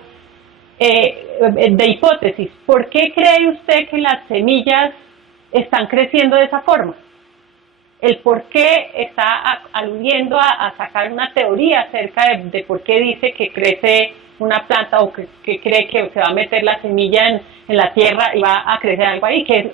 de hipótesis. ¿Por qué cree usted que las semillas están creciendo de esa forma. El por qué está aludiendo a sacar una teoría acerca de por qué dice que crece una planta o que cree que se va a meter la semilla en la tierra y va a crecer algo ahí, que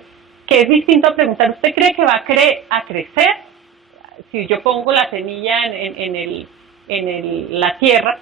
es distinto a preguntar, ¿usted cree que va a crecer? Si yo pongo la semilla en la tierra,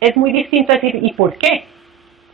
es muy distinto a decir, ¿y por qué?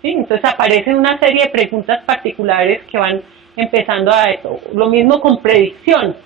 ¿Sí? Entonces aparecen una serie de preguntas particulares que van empezando a eso. Lo mismo con predicción,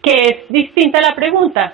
que es distinta a la pregunta.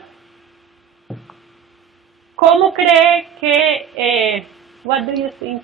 ¿Cómo cree que, what do you think?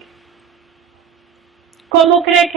¿Cómo cree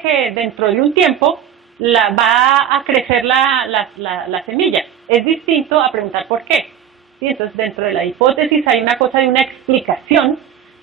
que dentro de un tiempo va a crecer la semilla? Es distinto a preguntar por qué. ¿Sí? Entonces, dentro de la hipótesis hay una cosa de una explicación,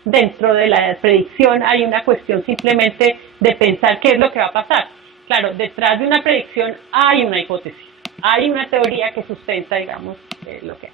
dentro de la predicción hay una cuestión simplemente de pensar qué es lo que va a pasar. Claro, detrás de una predicción hay una hipótesis, hay una teoría que sustenta, digamos, lo que es.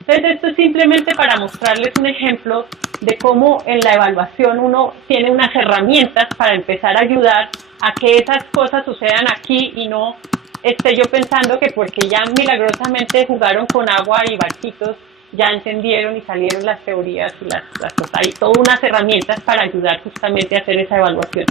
Entonces, esto es simplemente para mostrarles un ejemplo de cómo en la evaluación uno tiene unas herramientas para empezar a ayudar a que esas cosas sucedan aquí y no esté yo pensando que porque ya milagrosamente jugaron con agua y barquitos, ya entendieron y salieron las teorías y las cosas. Hay todas unas herramientas para ayudar justamente a hacer esa evaluación.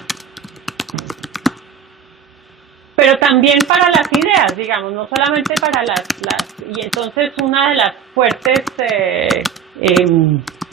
Pero también para las ideas, digamos, no solamente para y entonces una de las fuertes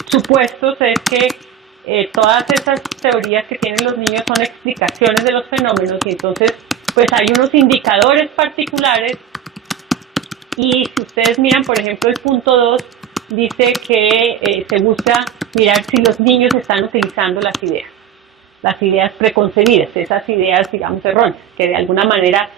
supuestos es que todas esas teorías que tienen los niños son explicaciones de los fenómenos y entonces pues hay unos indicadores particulares y si ustedes miran, por ejemplo, el punto 2 dice que se busca mirar si los niños están utilizando las ideas preconcebidas, esas ideas, digamos, erróneas, que de alguna manera,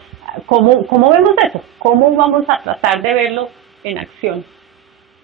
¿cómo vemos eso? ¿Cómo vamos a tratar de verlo en acción?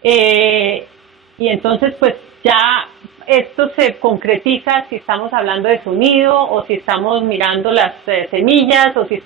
Y entonces, pues ya esto se concretiza si estamos hablando de sonido o si estamos mirando las semillas o si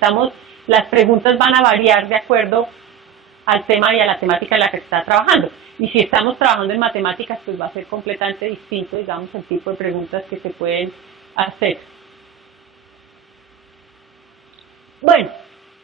las preguntas van a variar de acuerdo al tema y a la temática en la que se está trabajando. Y si estamos trabajando en matemáticas, pues va a ser completamente distinto, digamos, el tipo de preguntas que se pueden hacer. Bueno,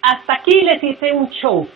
hasta aquí les hice un show.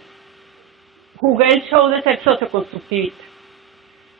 Jugué el show de ser socioconstructivista.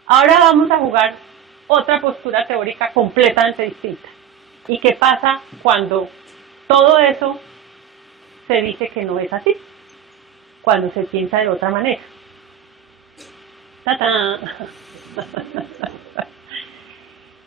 Ahora vamos a jugar otra postura teórica completamente distinta. ¿Y qué pasa cuando todo eso se dice que no es así? Cuando se piensa de otra manera. ¡Tatán!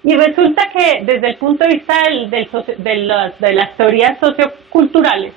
Y resulta que desde el punto de vista de las teorías socioculturales,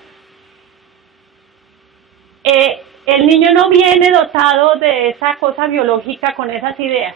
el niño no viene dotado de esa cosa biológica con esas ideas,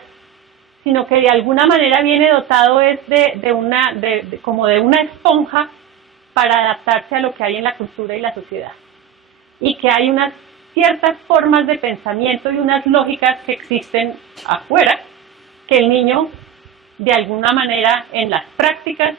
sino que de alguna manera viene dotado como de una esponja para adaptarse a lo que hay en la cultura y la sociedad. Y que hay unas ciertas formas de pensamiento y unas lógicas que existen afuera, que el niño de alguna manera en las prácticas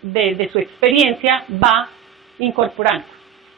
de su experiencia va incorporando.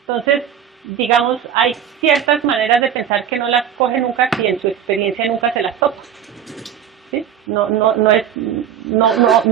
Entonces, digamos, hay ciertas maneras de pensar que no las coge nunca si en su experiencia nunca se las toca. ¿Sí? No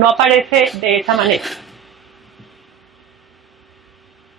aparece de esa manera.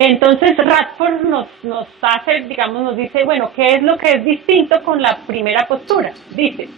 Entonces Radford nos hace, digamos, nos dice, bueno, ¿qué es lo que es distinto con la primera postura? Dice,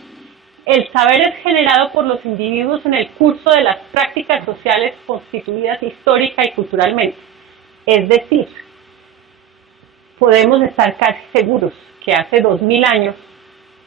el saber es generado por los individuos en el curso de las prácticas sociales constituidas histórica y culturalmente. Es decir, podemos estar casi seguros que hace 2000 años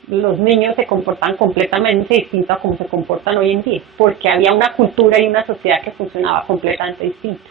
los niños se comportaban completamente distinto a como se comportan hoy en día, porque había una cultura y una sociedad que funcionaba completamente distinto.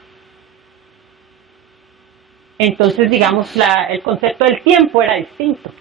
Entonces, digamos, el concepto del tiempo era distinto.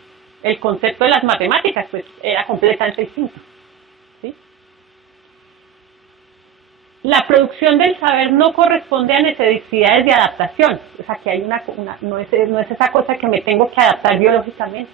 El concepto de las matemáticas, pues, era completamente distinto. ¿Sí? La producción del saber no corresponde a necesidades de adaptación. O sea, que hay no es esa cosa que me tengo que adaptar biológicamente,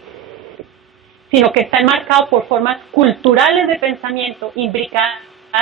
sino que está enmarcado por formas culturales de pensamiento imbricadas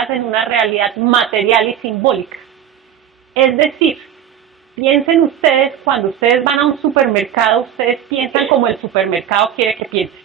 en una realidad material y simbólica. Es decir, piensen ustedes, cuando ustedes van a un supermercado, ustedes piensan como el supermercado quiere que piensen.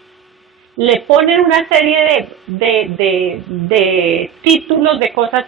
le ponen una serie de títulos, de cosas,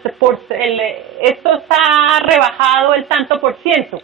esto está rebajado el tanto por ciento,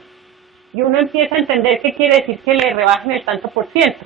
y uno empieza a entender qué quiere decir que le rebajen el tanto por ciento,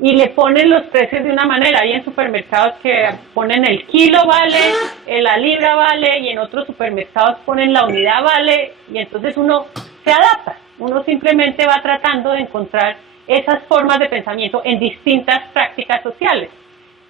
y le ponen los precios de una manera. Hay en supermercados que ponen el kilo vale, la libra vale, y en otros supermercados ponen la unidad vale, y entonces uno se adapta, uno simplemente va tratando de encontrar esas formas de pensamiento en distintas prácticas sociales.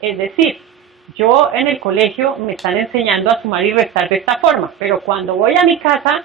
Es decir, yo en el colegio me están enseñando a sumar y restar de esta forma, pero cuando voy a mi casa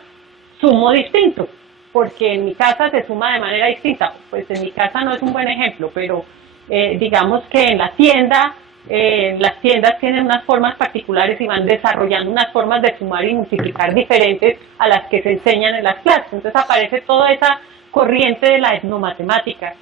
sumo distinto, porque en mi casa se suma de manera distinta. Pues en mi casa no es un buen ejemplo, pero digamos que en la tienda, las tiendas tienen unas formas particulares y van desarrollando unas formas de sumar y multiplicar diferentes a las que se enseñan en las clases. Entonces aparece toda esa corriente de la etnomatemática,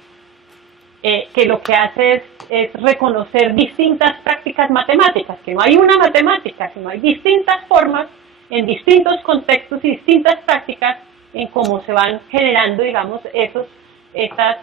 que lo que hace es reconocer distintas prácticas matemáticas, que no hay una matemática, sino hay distintas formas en distintos contextos y distintas prácticas en cómo se van generando, digamos, esas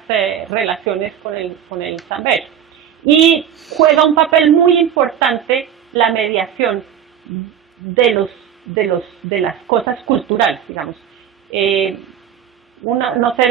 relaciones con el saber. Y juega un papel muy importante la mediación de las cosas culturales, digamos. No sé,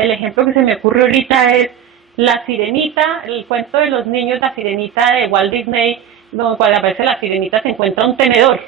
el ejemplo que se me ocurre ahorita es La Sirenita, el cuento de los niños, La Sirenita de Walt Disney, donde cuando aparece la sirenita se encuentra un tenedor,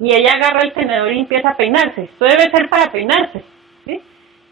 y ella agarra el tenedor y empieza a peinarse. Esto debe ser para peinarse, ¿sí?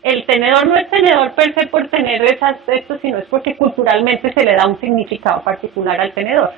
El tenedor no es tenedor per se por tener esto, sino es porque culturalmente se le da un significado particular al tenedor,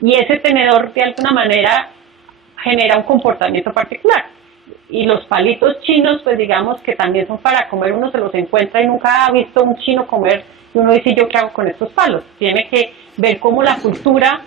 y ese tenedor de alguna manera genera un comportamiento particular. Y los palitos chinos, pues digamos que también son para comer, uno se los encuentra y nunca ha visto un chino comer, y uno dice, ¿yo qué hago con estos palos? Tiene que ver cómo la cultura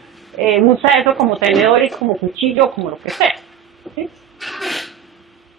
usa eso como tenedores, como cuchillo, como lo que sea, ¿sí?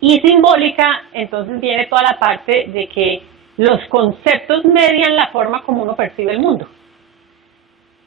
Y simbólica, entonces viene toda la parte de que los conceptos median la forma como uno percibe el mundo.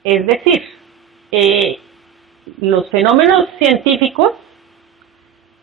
Es decir, los fenómenos científicos,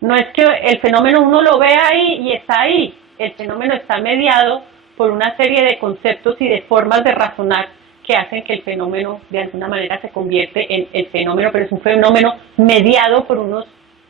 no es que el fenómeno uno lo ve ahí y está ahí, el fenómeno está mediado por una serie de conceptos y de formas de razonar que hacen que el fenómeno de alguna manera se convierte en el fenómeno, pero es un fenómeno mediado por unos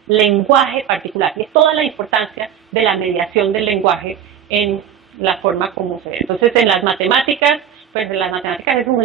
lenguaje particular, y es toda la importancia de la mediación del lenguaje en la forma como se ve. Entonces en las matemáticas, pues en las matemáticas es un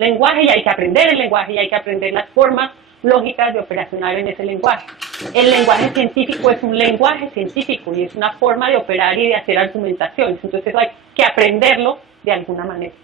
lenguaje y hay que aprender el lenguaje y hay que aprender las formas lógicas de operacionar en ese lenguaje. El lenguaje científico es un lenguaje científico y es una forma de operar y de hacer argumentaciones, entonces eso hay que aprenderlo de alguna manera.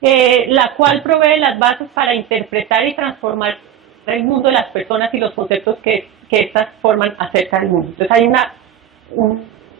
La cual provee las bases para interpretar y transformar el mundo de las personas y los conceptos que éstas forman acerca del mundo. Entonces hay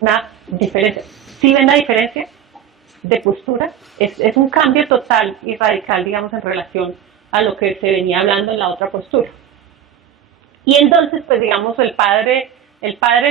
una diferencia. ¿Sí ven la diferencia de postura? Es un cambio total y radical, digamos, en relación a lo que se venía hablando en la otra postura. Y entonces, pues digamos, el padre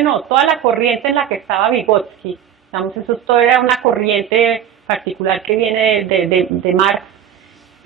no, toda la corriente en la que estaba Vygotsky, digamos, eso todo era una corriente particular que viene de Marx,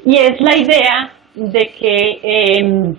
y es la idea de que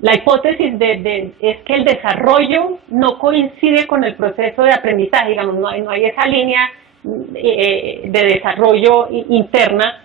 la hipótesis es que el desarrollo no coincide con el proceso de aprendizaje, digamos, no hay esa línea de desarrollo interna,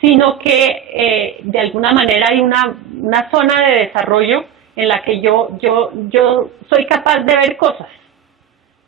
sino que de alguna manera hay una zona de desarrollo en la que yo soy capaz de ver cosas,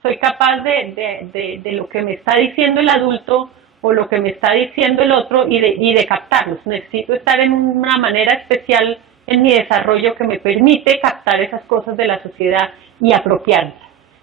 soy capaz de lo que me está diciendo el adulto o lo que me está diciendo el otro y de captarlos. Necesito estar en una manera especial en mi desarrollo que me permite captar esas cosas de la sociedad y apropiarlas.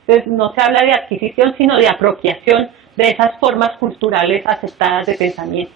Entonces no se habla de adquisición, sino de apropiación de esas formas culturales aceptadas de pensamiento.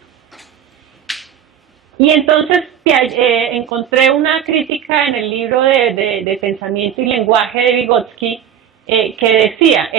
Y entonces encontré una crítica en el libro de Pensamiento y Lenguaje de Vygotsky que decía,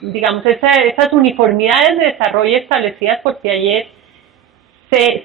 digamos, esas uniformidades de desarrollo establecidas por Piaget se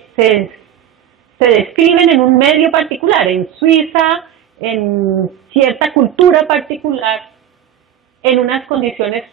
describen en un medio particular, en Suiza, en cierta cultura particular, en unas condiciones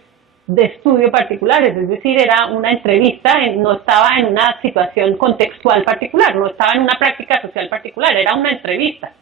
de estudio particulares, es decir, era una entrevista, no estaba en una situación contextual particular, no estaba en una práctica social particular, era una entrevista.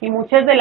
Y muchas de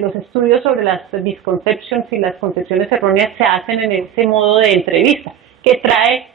los estudios sobre las misconceptions y las concepciones erróneas se hacen en ese modo de entrevista, que trae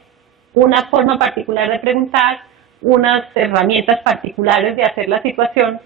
una forma particular de preguntar, unas herramientas particulares de hacer la situación,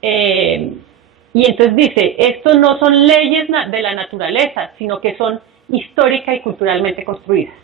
y entonces dice, estos no son leyes de la naturaleza, sino que son histórica y culturalmente construidas.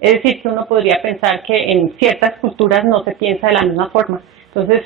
Es decir, que uno podría pensar que en ciertas culturas no se piensa de la misma forma. Entonces,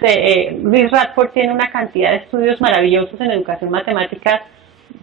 Luis Radford tiene una cantidad de estudios maravillosos en educación matemática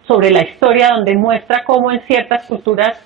sobre la historia, donde muestra cómo en ciertas culturas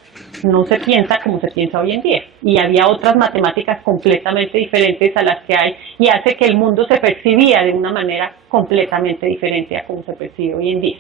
no se piensa como se piensa hoy en día. Y había otras matemáticas completamente diferentes a las que hay, y hace que el mundo se percibía de una manera completamente diferente a como se percibe hoy en día.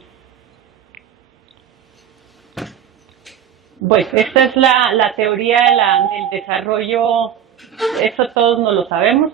Bueno, esta es la teoría del desarrollo, eso todos no lo sabemos.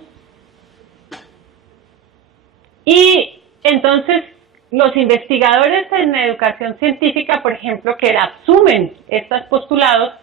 Y entonces los investigadores en educación científica, por ejemplo, que asumen estos postulados,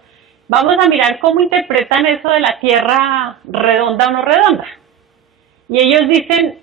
vamos a mirar cómo interpretan eso de la Tierra redonda o no redonda. Y ellos dicen,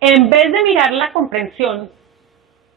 en vez de mirar la comprensión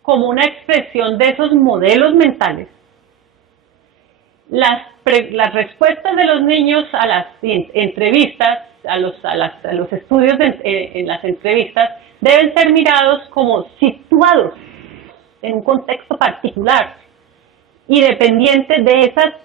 como una expresión de esos modelos mentales, las respuestas de los niños a las entrevistas, a los estudios en las entrevistas, deben ser mirados como situados en un contexto particular y dependiente de esas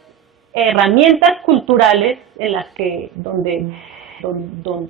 herramientas culturales en las que donde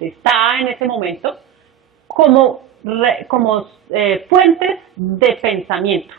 está en ese momento, como fuentes de pensamiento,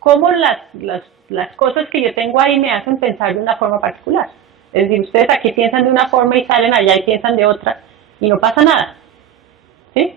como las cosas que yo tengo ahí me hacen pensar de una forma particular. Es decir, ustedes aquí piensan de una forma y salen allá y piensan de otra y no pasa nada, ¿sí?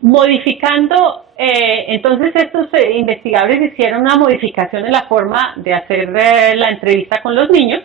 Modificando, entonces estos investigadores hicieron una modificación en la forma de hacer la entrevista con los niños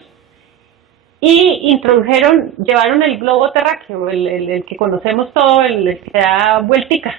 y llevaron el globo terráqueo, el que conocemos todo, el que da vuelticas,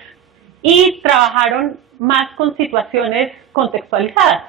y trabajaron más con situaciones contextualizadas.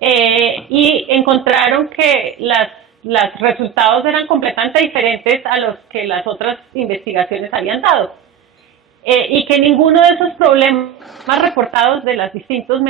Y encontraron que los resultados eran completamente diferentes a los que las otras investigaciones habían dado. Y que ninguno de esos problemas reportados de los distintos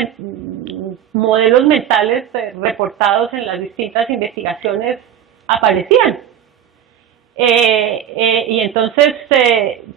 modelos mentales reportados en las distintas investigaciones aparecían. Y entonces,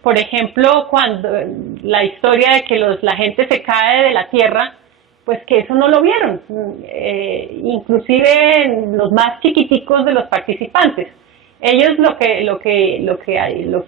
por ejemplo, cuando la historia de que la gente se cae de la Tierra, pues que eso no lo vieron, inclusive los más chiquiticos de los participantes. Ellos lo que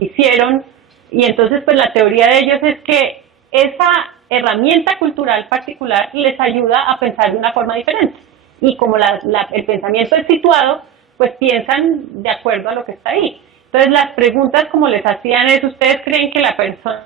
hicieron, y entonces pues la teoría de ellos es que esa herramienta cultural particular les ayuda a pensar de una forma diferente. Y como el pensamiento es situado, pues piensan de acuerdo a lo que está ahí. Entonces las preguntas como les hacían es, ¿ustedes creen que la persona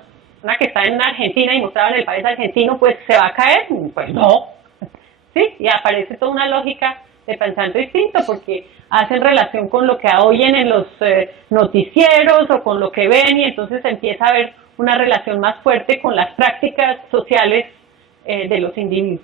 que está en Argentina y mostraban el país argentino pues se va a caer? Pues no. ¿Sí? Y aparece toda una lógica de pensamiento distinto porque hacen relación con lo que oyen en los noticieros o con lo que ven, y entonces empieza a haber una relación más fuerte con las prácticas sociales de los individuos.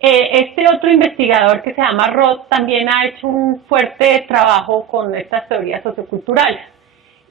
Este otro investigador que se llama Roth también ha hecho un fuerte trabajo con estas teorías socioculturales.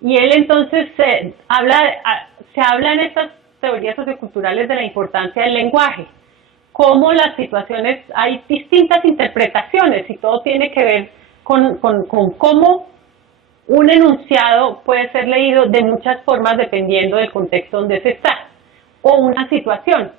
Y él entonces se habla en estas teorías socioculturales de la importancia del lenguaje, cómo las situaciones, hay distintas interpretaciones y todo tiene que ver con cómo un enunciado puede ser leído de muchas formas dependiendo del contexto donde se está, o una situación.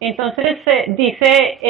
Entonces dice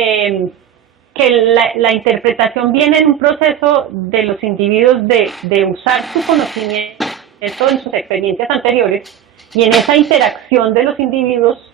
que la interpretación viene en un proceso de los individuos de usar su conocimiento en sus experiencias anteriores, y en esa interacción de los individuos,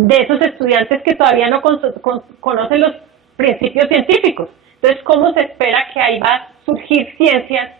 de esos estudiantes que todavía no conocen los principios científicos. Entonces, ¿cómo se espera que ahí va a surgir ciencias?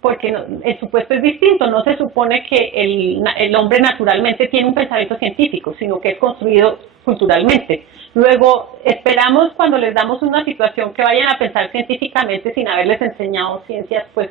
Porque el supuesto es distinto, no se supone que el hombre naturalmente tiene un pensamiento científico, sino que es construido culturalmente. Luego, esperamos cuando les damos una situación que vayan a pensar científicamente sin haberles enseñado ciencias, pues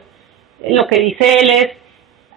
lo que dice él es,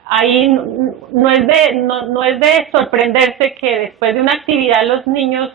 ahí no es de sorprenderse que después de una actividad los niños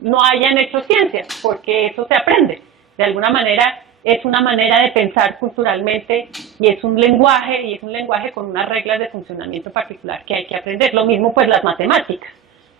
no hayan hecho ciencias, porque eso se aprende. De alguna manera es una manera de pensar culturalmente y es un lenguaje con unas reglas de funcionamiento particular que hay que aprender. Lo mismo pues las matemáticas.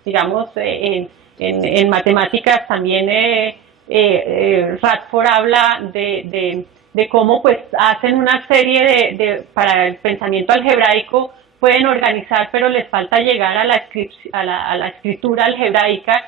Digamos, en matemáticas también Radford habla de cómo pues hacen una serie para el pensamiento algebraico, pueden organizar, pero les falta llegar a la escritura algebraica,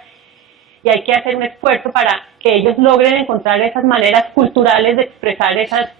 y hay que hacer un esfuerzo para que ellos logren encontrar esas maneras culturales de expresar esas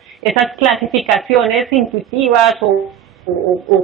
clasificaciones intuitivas o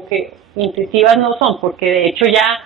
que intuitivas no son, porque de hecho ya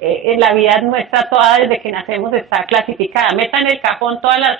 en la vida nuestra toda desde que nacemos está clasificada. Meta en el cajón todas las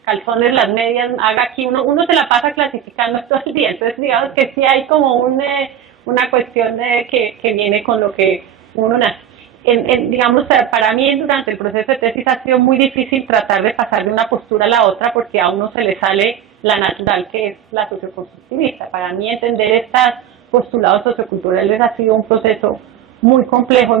calzones, las medias, haga aquí, uno se la pasa clasificando todo el día, entonces digamos que sí hay como una cuestión que viene con lo que uno nace. Digamos, para mí durante el proceso de tesis ha sido muy difícil tratar de pasar de una postura a la otra porque a uno se le sale la natural, que es la socioconstructivista. Para mí entender estos postulados socioculturales ha sido un proceso muy complejo y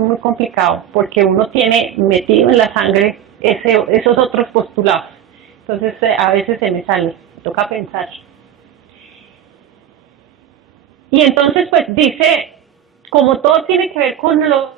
muy complicado porque uno tiene metido en la sangre esos otros postulados. Entonces a veces se me sale, me toca pensar. Y entonces pues dice, como todo tiene que ver con los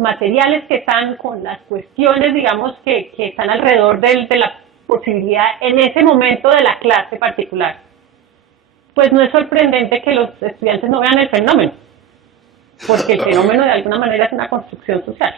materiales que están, con las cuestiones, digamos, que están alrededor de la posibilidad en ese momento de la clase particular, pues no es sorprendente que los estudiantes no vean el fenómeno, porque el fenómeno de alguna manera es una construcción social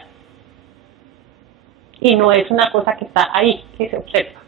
y no es una cosa que está ahí, que se observa.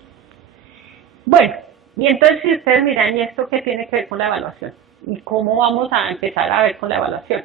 Bueno, y entonces si ustedes miran, ¿y esto qué tiene que ver con la evaluación? ¿Y cómo vamos a empezar a ver con la evaluación?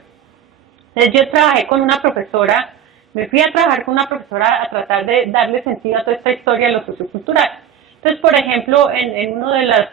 Entonces yo trabajé con una profesora, me fui a trabajar con una profesora a tratar de darle sentido a toda esta historia de lo sociocultural. Entonces, por ejemplo, en uno de los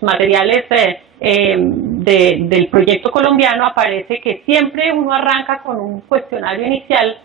materiales del proyecto colombiano aparece que siempre uno arranca con un cuestionario inicial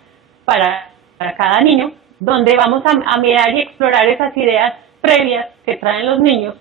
para cada niño, donde vamos a mirar y explorar esas ideas previas que traen los niños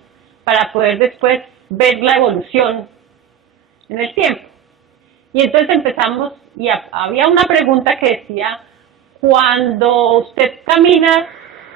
para poder después ver la evolución en el tiempo. Y entonces empezamos, y había una pregunta que decía, cuando usted camina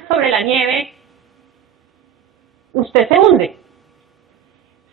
sobre la nieve, usted se hunde.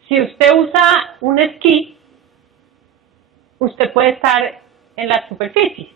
Si usted usa un esquí, usted puede estar en la superficie.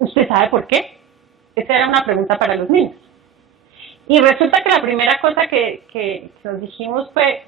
¿Usted sabe por qué? Esa era una pregunta para los niños. Y resulta que la primera cosa que nos dijimos fue,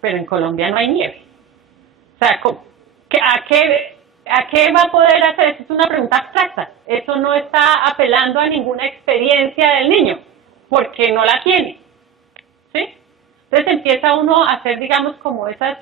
pero en Colombia no hay nieve. O sea, ¿a qué va a poder hacer? Eso es una pregunta abstracta. Eso no está apelando a ninguna experiencia del niño, porque no la tiene. ¿Sí? Entonces empieza uno a hacer, digamos, como esas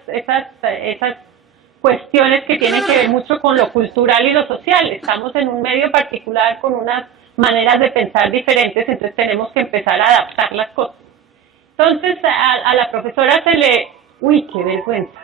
cuestiones que tienen que ver mucho con lo cultural y lo social. Estamos en un medio particular con unas maneras de pensar diferentes, entonces tenemos que empezar a adaptar las cosas. Entonces a la profesora se le... ¡Uy, qué vergüenza!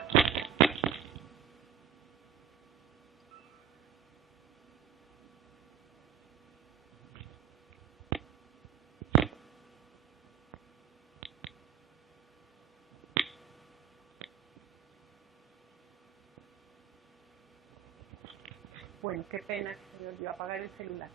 Bueno, qué pena, se me olvidó apagar el celular.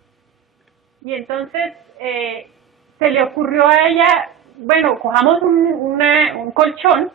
Y entonces se le ocurrió a ella, bueno, cojamos un colchón,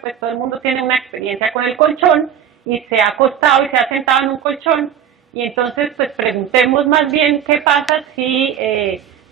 pues todo el mundo tiene una experiencia con el colchón, y se ha acostado y se ha sentado en un colchón, y entonces pues preguntemos más bien qué pasa si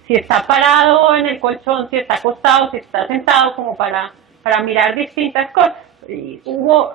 está parado en el colchón, si está acostado, si está sentado, como para mirar distintas cosas. Y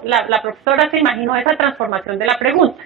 la profesora se imaginó esa transformación de la pregunta.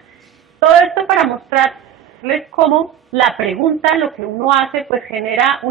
Todo esto para mostrarles cómo la pregunta, lo que uno hace, pues genera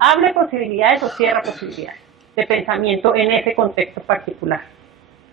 abre posibilidades o cierra posibilidades de pensamiento en ese contexto particular.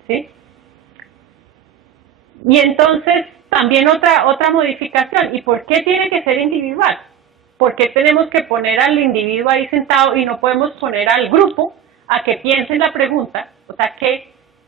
¿Sí? Y entonces, también otra modificación. ¿Y por qué tiene que ser individual? ¿Por qué tenemos que poner al individuo ahí sentado y no podemos poner al grupo a que piense la pregunta? O sea,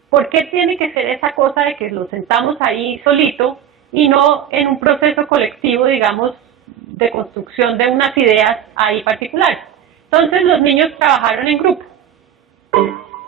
¿por qué tiene que ser esa cosa de que lo sentamos ahí solito y no en un proceso colectivo, digamos, de construcción de unas ideas ahí particulares? Entonces los niños trabajaron en grupo.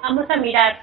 Vamos a mirar.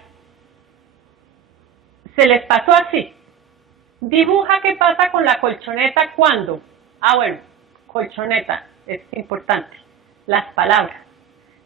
Se les pasó así. Dibuja qué pasa con la colchoneta cuando. Bueno, colchoneta, es importante. Las palabras.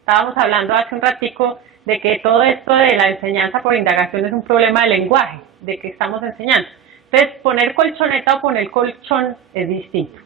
Estábamos hablando hace un ratico de que todo esto de la enseñanza por indagación es un problema de lenguaje, de que estamos enseñando. Entonces, poner colchoneta o poner colchón es distinto.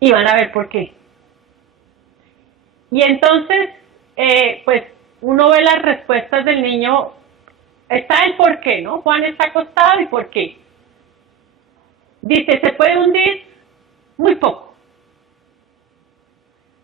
Y van a ver por qué. Y entonces, pues uno ve las respuestas del niño, está el por qué, ¿no? Juan está acostado y por qué. Dice, se puede hundir muy poco.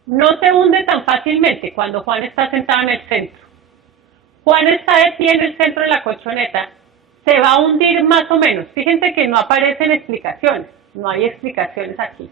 No se hunde tan fácilmente cuando Juan está sentado en el centro. Juan está de pie en el centro de la colchoneta, se va a hundir más o menos. Fíjense que no aparecen explicaciones, no hay explicaciones aquí.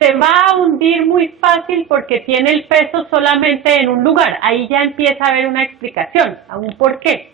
Se va a hundir muy fácil porque tiene el peso solamente en un lugar. Ahí ya empieza a haber una explicación, a un porqué.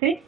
¿Sí?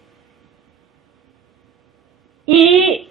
Y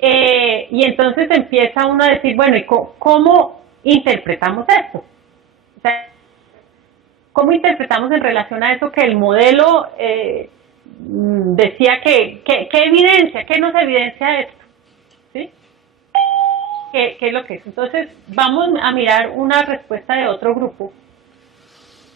entonces empieza uno a decir, bueno, ¿y cómo interpretamos esto? O sea, ¿cómo interpretamos en relación a eso que el modelo decía que evidencia, qué nos evidencia esto? ¿Sí? ¿Qué es lo que es? Entonces, vamos a mirar una respuesta de otro grupo.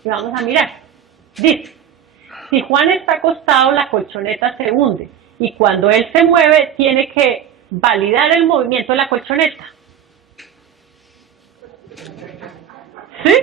Y vamos a mirar. Dice, si Juan está acostado, la colchoneta se hunde. Y cuando él se mueve, tiene que validar el movimiento de la colchoneta. ¿Sí?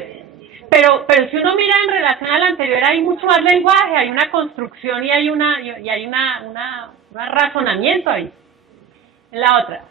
Pero si uno mira en relación al anterior, hay mucho más lenguaje, hay una construcción y hay un razonamiento ahí. En la otra,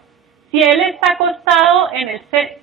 si él está acostado en el set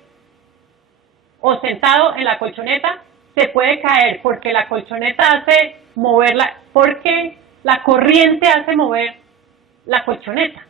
o sentado en la colchoneta, se puede caer porque la colchoneta hace moverla, porque la corriente hace mover la colchoneta.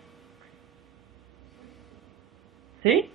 ¿Sí?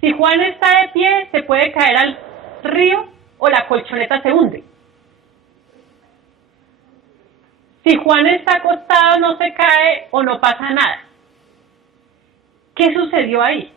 Si Juan está de pie, se puede caer al río o la colchoneta se hunde. Si Juan está acostado, no se cae o no pasa nada. ¿Qué sucedió ahí?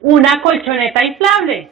Una colchoneta inflable.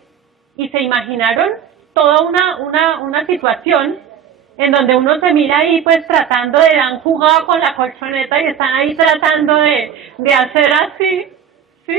Y se imaginaron toda una situación en donde uno se mira ahí pues tratando de dar un jugado con la colchoneta y están ahí tratando de hacer así, ¿sí?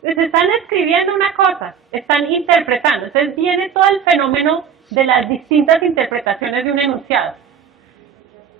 Les están escribiendo una cosa, están interpretando. Entonces viene todo el fenómeno de las distintas interpretaciones de un enunciado.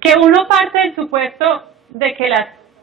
Que uno parte del supuesto de que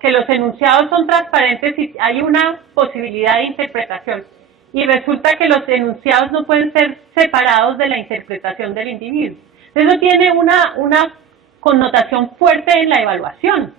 los enunciados son transparentes y hay una posibilidad de interpretación. Y resulta que los enunciados no pueden ser separados de la interpretación del individuo. Eso tiene una connotación fuerte en la evaluación.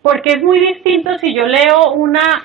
Porque es muy distinto si yo leo una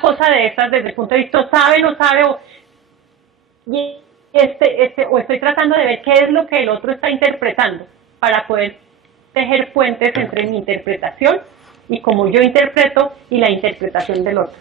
cosa de estas desde el punto de vista sabe, no sabe, o estoy tratando de ver qué es lo que el otro está interpretando para poder tejer puentes entre mi interpretación y cómo yo interpreto y la interpretación del otro.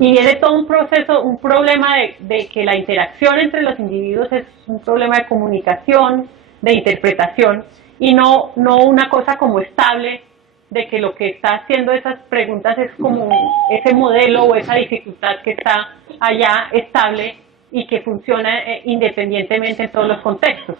Y viene todo un proceso, un problema de que la interacción entre los individuos es un problema de comunicación, de interpretación, y no una cosa como estable, de que lo que está haciendo esas preguntas es como ese modelo o esa dificultad que está allá estable y que funciona independientemente en todos los contextos.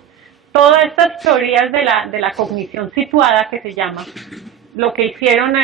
Todas estas teorías de la cognición situada, que se llama, lo que hicieron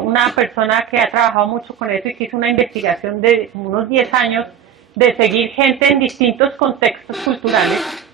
una persona que ha trabajado mucho con eso y que hizo una investigación de unos 10 años de seguir gente en distintos contextos culturales,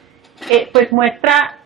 pues muestra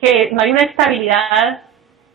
que no hay una estabilidad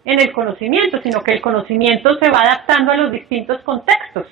en el conocimiento, sino que el conocimiento se va adaptando a los distintos contextos.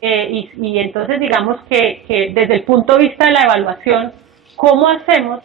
Y entonces digamos que desde el punto de vista de la evaluación, ¿cómo hacemos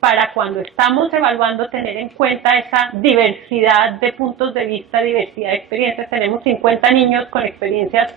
para cuando estamos evaluando tener en cuenta esa diversidad de puntos de vista, diversidad de experiencias? Tenemos 50 niños con experiencias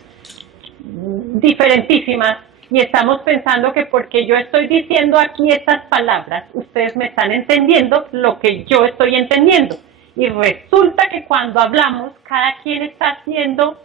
diferentísimas y estamos pensando que porque yo estoy diciendo aquí estas palabras, ustedes me están entendiendo lo que yo estoy entendiendo. Y resulta que cuando hablamos, cada quien está haciendo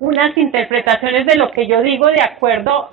unas interpretaciones de lo que yo digo de acuerdo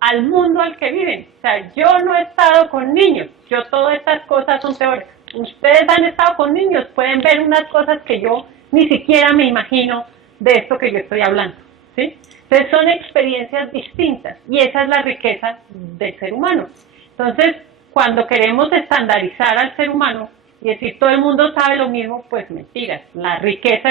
al mundo al que viven. O sea, yo no he estado con niños, yo todas estas cosas son teóricas. Ustedes han estado con niños, pueden ver unas cosas que yo ni siquiera me imagino de esto que yo estoy hablando, ¿sí? Entonces son experiencias distintas y esa es la riqueza del ser humano. Entonces, cuando queremos estandarizar al ser humano y decir todo el mundo sabe lo mismo, pues mentiras. La riqueza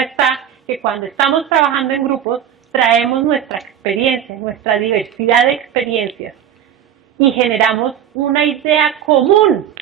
está que cuando estamos trabajando en grupos, traemos nuestra experiencia, nuestra diversidad de experiencias y generamos una idea común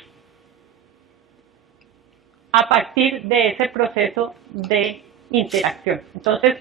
a partir de ese proceso de interacción. Entonces,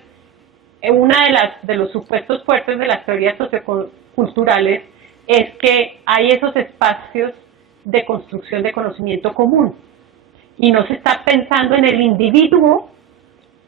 una de los supuestos fuertes de las teorías socioculturales es que hay esos espacios de construcción de conocimiento común y no se está pensando en el individuo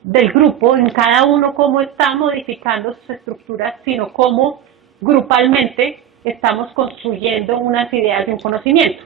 del grupo, en cada uno cómo está modificando sus estructuras, sino cómo grupalmente estamos construyendo unas ideas de un conocimiento.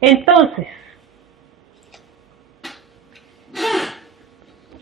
Entonces,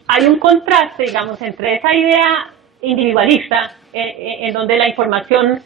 hay un contraste, digamos, entre esa idea individualista, en donde la información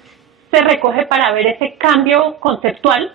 se recoge para ver ese cambio conceptual,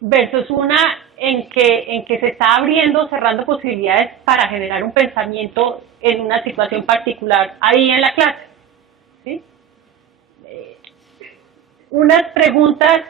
versus una en que se está abriendo, cerrando posibilidades para generar un pensamiento en una situación particular ahí en la clase. ¿Sí? Unas preguntas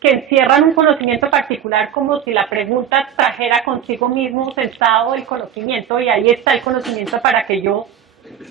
que encierran un conocimiento particular, como si la pregunta trajera consigo mismo sensado el conocimiento, y ahí está el conocimiento para que yo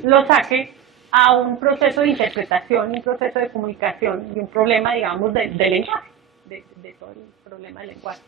lo saque, a un proceso de interpretación, un proceso de comunicación y un problema, digamos, de lenguaje, de todo el problema del lenguaje.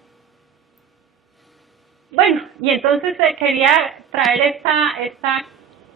Bueno, y entonces quería traer esta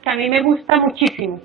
que a mí me gusta muchísimo,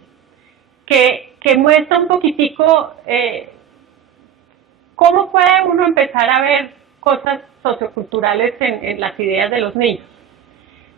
que muestra un poquitico cómo puede uno empezar a ver cosas socioculturales en las ideas de los niños.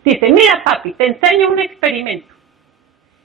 Dice, mira papi, te enseño un experimento.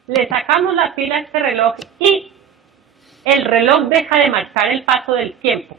Le sacamos la pila a este reloj y el reloj deja de marcar el paso del tiempo.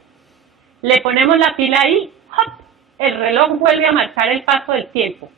Le ponemos la pila ahí, ¡hop!, el reloj vuelve a marcar el paso del tiempo.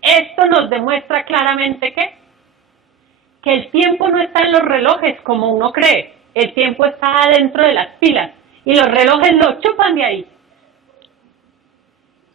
Esto nos demuestra claramente que el tiempo no está en los relojes como uno cree. El tiempo está adentro de las pilas y los relojes lo chupan de ahí.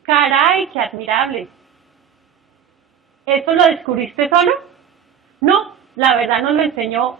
¡Caray, qué admirable! ¿Eso lo descubriste solo? No, la verdad nos lo enseñó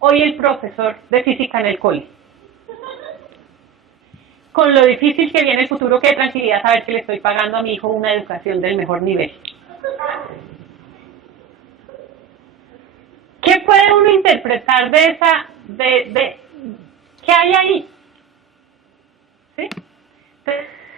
hoy el profesor de física en el cole. Con lo difícil que viene el futuro, qué tranquilidad saber que le estoy pagando a mi hijo una educación del mejor nivel. ¿Qué puede uno interpretar de qué hay ahí? ¿Sí?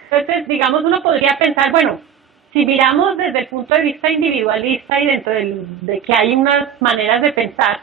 Entonces, digamos, uno podría pensar, bueno, si miramos desde el punto de vista individualista y dentro de que hay unas maneras de pensar,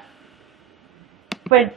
pues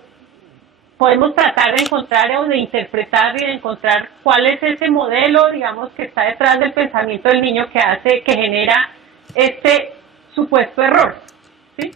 podemos tratar de encontrar o de interpretar y de encontrar cuál es ese modelo, digamos, que está detrás del pensamiento del niño que genera este supuesto error, ¿sí?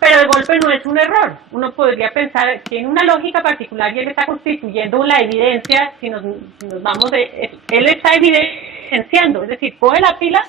Pero de golpe no es un error. Uno podría pensar que tiene una lógica particular y él está constituyendo la evidencia. Si nos vamos él está evidenciando, es decir, coge la pila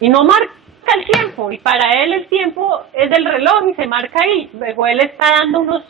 y no marca el tiempo, y para él el tiempo es del reloj y se marca ahí. Luego él está dando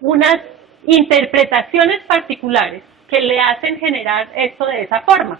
unas interpretaciones particulares que le hacen generar esto de esa forma.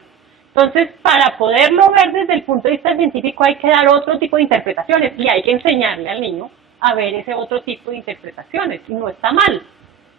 Entonces, para poderlo ver desde el punto de vista científico hay que dar otro tipo de interpretaciones y hay que enseñarle al niño a ver ese otro tipo de interpretaciones, y no está mal.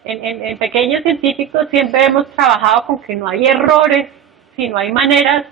En Pequeños Científicos siempre hemos trabajado con que no hay errores, sino hay maneras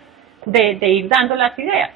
de ir dando las ideas.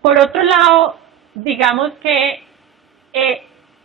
Por otro lado, digamos que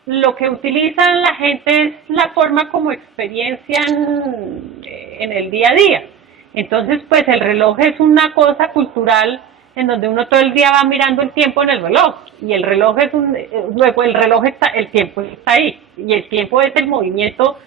lo que utiliza la gente es la forma como experiencian en el día a día. Entonces, pues el reloj es una cosa cultural en donde uno todo el día va mirando el tiempo en el reloj, y el reloj es luego el reloj está, el tiempo está ahí, y el tiempo es el movimiento,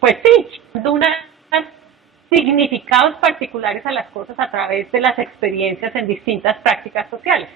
pues sí, dando unos significados particulares a las cosas a través de las experiencias en distintas prácticas sociales.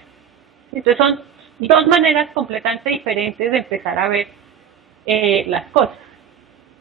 Entonces son dos maneras completamente diferentes de empezar a ver las cosas.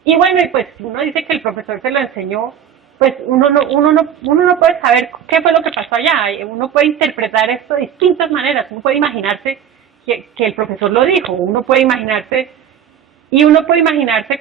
Y bueno, y pues uno dice que el profesor se lo enseñó, pues uno no puede saber qué fue lo que pasó allá. Uno puede interpretar esto de distintas maneras. Uno puede imaginarse que el profesor lo dijo, uno puede imaginarse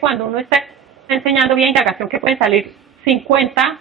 cuando uno está enseñando vía indagación que pueden salir 50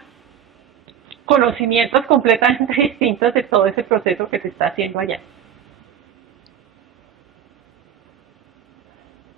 conocimientos completamente distintos de todo ese proceso que se está haciendo allá.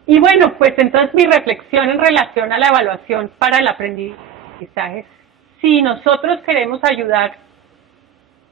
Y bueno, pues entonces mi reflexión en relación a la evaluación para el aprendizaje: si nosotros queremos ayudar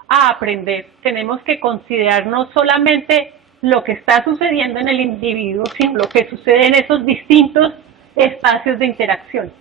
a aprender, tenemos que considerar no solamente lo que está sucediendo en el individuo, sino lo que sucede en esos distintos espacios de interacción,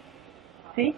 ¿sí?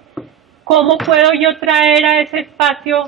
¿Cómo puedo yo traer a ese espacio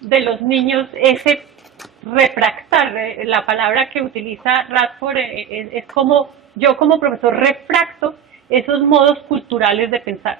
de los niños ese refractar, la palabra que utiliza Radford es como yo como profesor refracto esos modos culturales de pensar.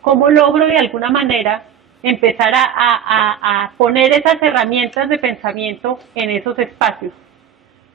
¿Cómo logro de alguna manera empezar a poner esas herramientas de pensamiento en esos espacios?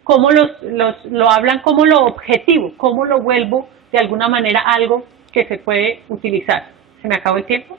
¿Cómo lo hablan como lo objetivo? ¿Cómo lo vuelvo de alguna manera algo que se puede utilizar? ¿Se me acabó el tiempo?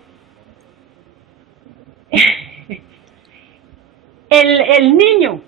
El niño,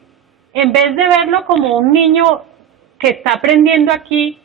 en vez de verlo como un niño que está aprendiendo aquí,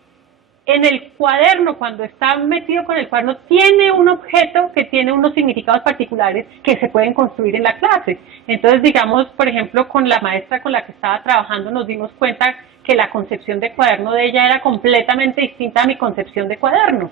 en el cuaderno, cuando está metido con el cuaderno, tiene un objeto que tiene unos significados particulares que se pueden construir en la clase. Entonces, digamos, por ejemplo, con la maestra con la que estaba trabajando, nos dimos cuenta que la concepción de cuaderno de ella era completamente distinta a mi concepción de cuaderno.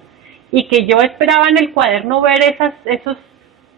Y que yo esperaba en el cuaderno ver esas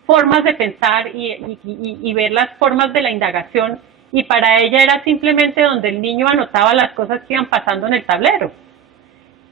formas de pensar y ver las formas de la indagación. Y para ella era simplemente donde el niño anotaba las cosas que iban pasando en el tablero.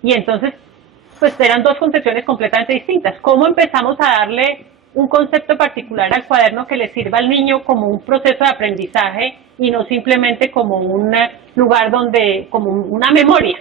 Y entonces, pues eran dos concepciones completamente distintas. ¿Cómo empezamos a darle un concepto particular al cuaderno que le sirva al niño como un proceso de aprendizaje y no simplemente como un lugar donde, como una memoria,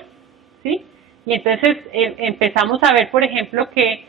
¿sí? Y entonces empezamos a ver, por ejemplo, que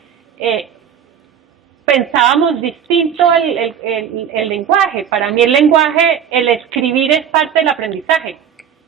pensábamos distinto el lenguaje. Para mí el lenguaje, el escribir es parte del aprendizaje.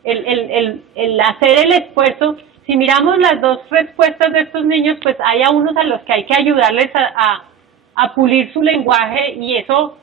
El hacer el esfuerzo. Si miramos las dos respuestas de estos niños, pues hay a unos a los que hay que ayudarles a pulir su lenguaje y eso,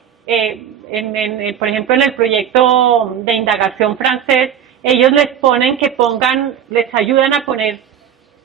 por ejemplo, en el proyecto de indagación francés, ellos les ayudan a poner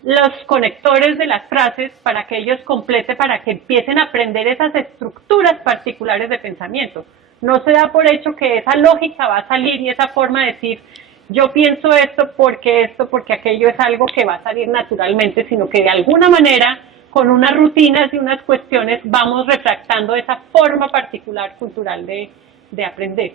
los conectores de las frases para que ellos completen, para que empiecen a aprender esas estructuras particulares de pensamiento. No se da por hecho que esa lógica va a salir y esa forma de decir yo pienso esto, porque aquello es algo que va a salir naturalmente, sino que de alguna manera, con unas rutinas y unas cuestiones, vamos refractando esa forma particular cultural de aprender.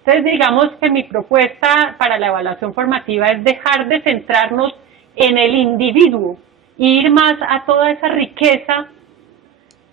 Entonces, digamos que mi propuesta para la evaluación formativa es dejar de centrarnos en el individuo e ir más a toda esa riqueza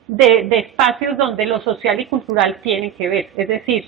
de espacios donde lo social y cultural tienen que ver. Es decir,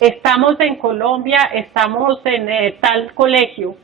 estamos en Colombia, estamos en tal colegio.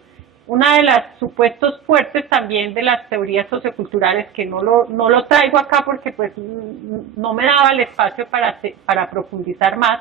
Uno de los supuestos fuertes también de las teorías socioculturales, que no lo traigo acá porque pues no me daba el espacio para profundizar más,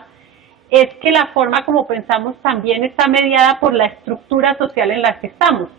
es que la forma como pensamos también está mediada por la estructura social en la que estamos.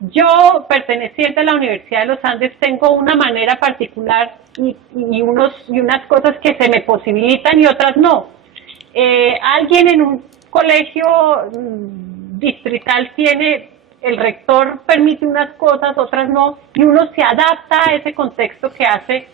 Yo, perteneciente a la Universidad de los Andes, tengo una manera particular y unas cosas que se me posibilitan y otras no. Alguien en un colegio distrital el rector permite unas cosas, otras no, y uno se adapta a ese contexto que hace.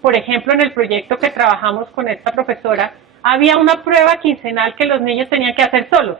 Por ejemplo, en el proyecto que trabajamos con esta profesora, había una prueba quincenal que los niños tenían que hacer solos.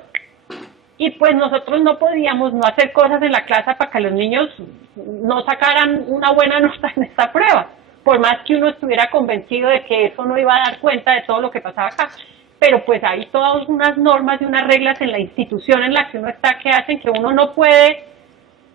Y pues nosotros no podíamos no hacer cosas en la clase para que los niños no sacaran una buena nota en esta prueba, por más que uno estuviera convencido de que eso no iba a dar cuenta de todo lo que pasaba acá. Pero pues hay todas unas normas y unas reglas en la institución en la que uno está que hacen que uno no puede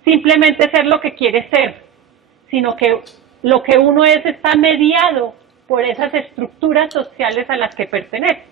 simplemente ser lo que quiere ser, sino que lo que uno es está mediado por esas estructuras sociales a las que pertenece.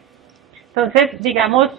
Entonces, digamos,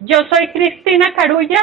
yo soy Cristina Carulla,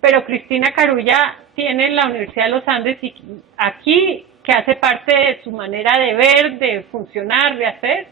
pero Cristina Carulla tiene la Universidad de los Andes y aquí, que hace parte de su manera de ver, de funcionar, de hacer,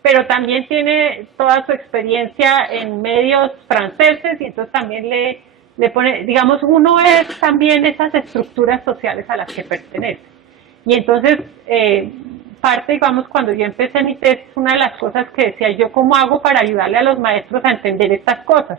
pero también tiene toda su experiencia en medios franceses y entonces también le pone, digamos, uno es también esas estructuras sociales a las que pertenece. Y entonces, digamos, cuando yo empecé mi tesis, una de las cosas que decía yo, ¿cómo hago para ayudarle a los maestros a entender estas cosas?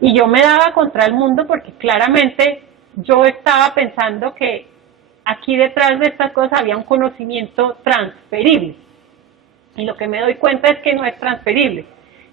Y yo me daba contra el mundo porque claramente yo estaba pensando que aquí detrás de estas cosas había un conocimiento transferible. Y lo que me doy cuenta es que no es transferible,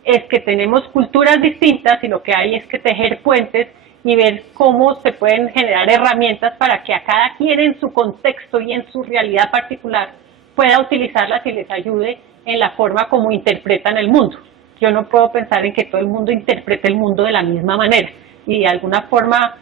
es que tenemos culturas distintas y lo que hay es que tejer puentes y ver cómo se pueden generar herramientas para que a cada quien en su contexto y en su realidad particular pueda utilizarlas y les ayude en la forma como interpretan el mundo. Yo no puedo pensar en que todo el mundo interprete el mundo de la misma manera y de alguna forma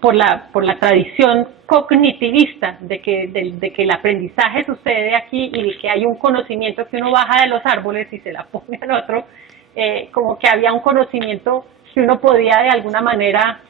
por la tradición cognitivista de que el aprendizaje sucede aquí y de que hay un conocimiento que uno baja de los árboles y se la pone al otro, como que había un conocimiento que uno podía de alguna manera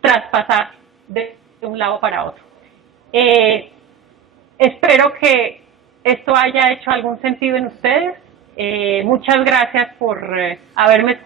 traspasar de un lado para otro. Espero que esto haya hecho algún sentido en ustedes. Muchas gracias por haberme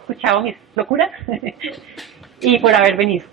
escuchado mis locuras y por haber venido.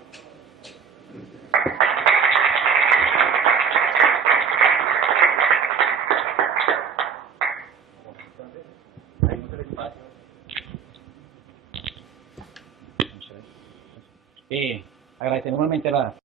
Agradecemos nuevamente la